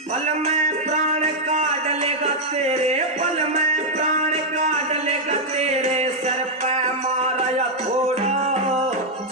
पल में प्राण काट लेगा तेरे पल में प्राण काट लेगा तेरे सर पे मारा थोड़ा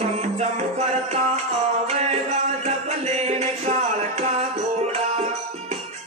चम चम करता आवेगा जब लेन काल का घोड़ा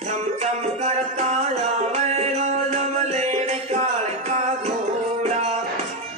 चम चम करता आवेगा जब लेन काल का घोड़ा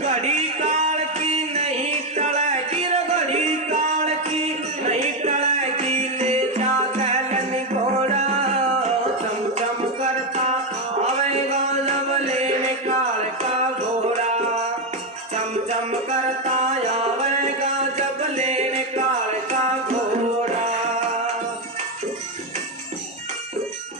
घड़ी काल की नहीं टलेगी घड़ी काल की नहीं टलेगी ले जा कहलनी घोड़ा चम चम करता आवे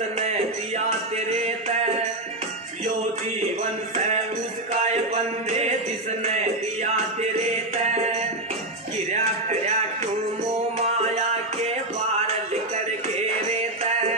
जिसने दिया तेरे तय, यो जीवन से उसका ये बंदे जिसने दिया तेरे तय। गिरा खड़ा क्यों मोह माया के बार लिकर घेरे तय,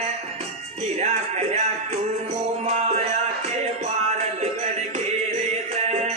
गिरा खड़ा क्यों मोह माया के बार लिकर घेरे तय।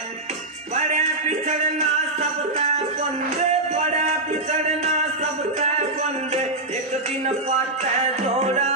बड़े पिछड़ना सब तय बंदे, बड़े पिछड़ना सब तय बंदे, एक दिन पाते जोड़ा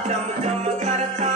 चम चम करता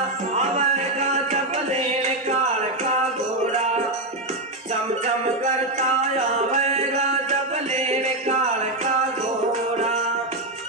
आवेगा जब लेने काल का घोड़ा, चम चम करता आवेगा जब लेने काल का घोड़ा।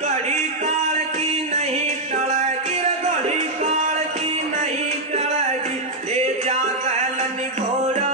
घड़ी काल की नहीं टलेगी, घड़ी काल की नहीं टलेगी, ले जा कहलनी घोड़ा,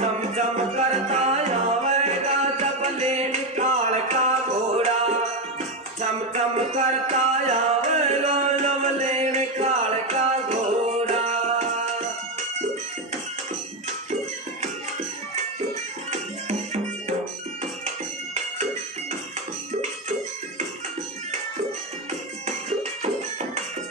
चम चम करता आवेगा जब लेने काल का घोड़ा, चम चम करता आवेगा जब लेने काल का घोड़ा।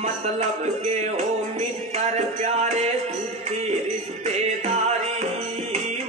मतलब के हो मित्र प्यारे झूठी रिश्तेदारी,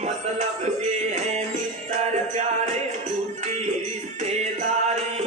मतलब के हैं मित्र प्यारे झूठी रिश्तेदारी।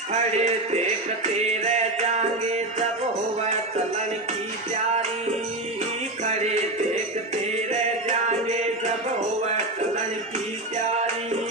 खड़े देखते रह जाएंगे जब होवे तलन की प्यारी, खड़े देखते रह जाएंगे जब होवे तलन की प्यारी।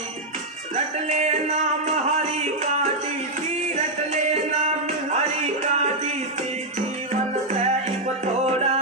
रट ले नाम हरि का सी, रट ले नाम हरि का सी, जीवन से इब थोड़ा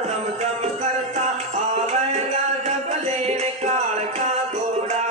रम रम करता आवेगा जब लेने काल का घोड़ा,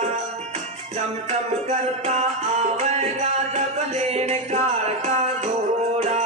चम चम करता आवेगा जब लेने काल का घोड़ा।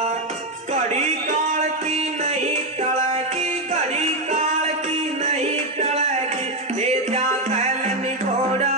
घड़ी काल की नहीं टलेगी, घड़ी काल की नहीं टलेगी, ले जा कहलनी घोड़ा,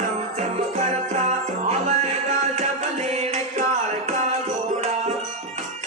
चम चम करता आवेगा जब लेने काल का घोड़ा,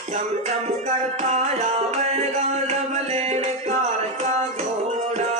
चम चम करता आवेगा जब लेने काल का घोड़ा।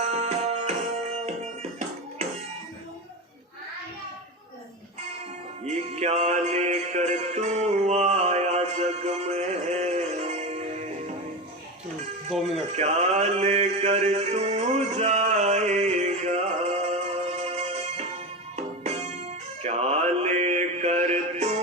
ये क्या लेकर तू आया जग में, 2 मिनट। क्या लेकर तू जाएगा, क्या लेकर तू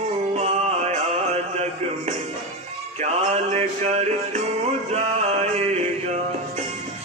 आया जग में, क्या लेकर तू जाएगा।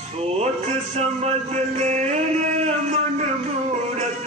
सोच समझ ले रे मन मूरख,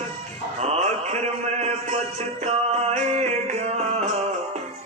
आखिर में पछताएगा।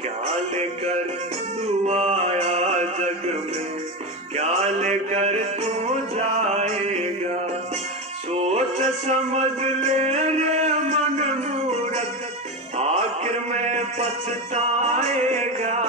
क्या लेकर तू आया जग में, क्या लेकर तू जाएगा। सोच समझ ले रे मन मूरख, आखिर में पछताएगा।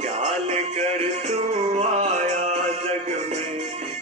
क्या लेकर तू आया जग में,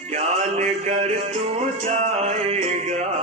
क्या लेकर तू जाएगा।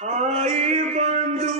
भाई बंधु,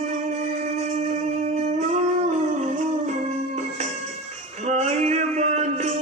भाई बंधु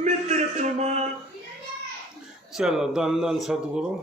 मित्र तुम्हारा। चलो धन धन सतगुरु।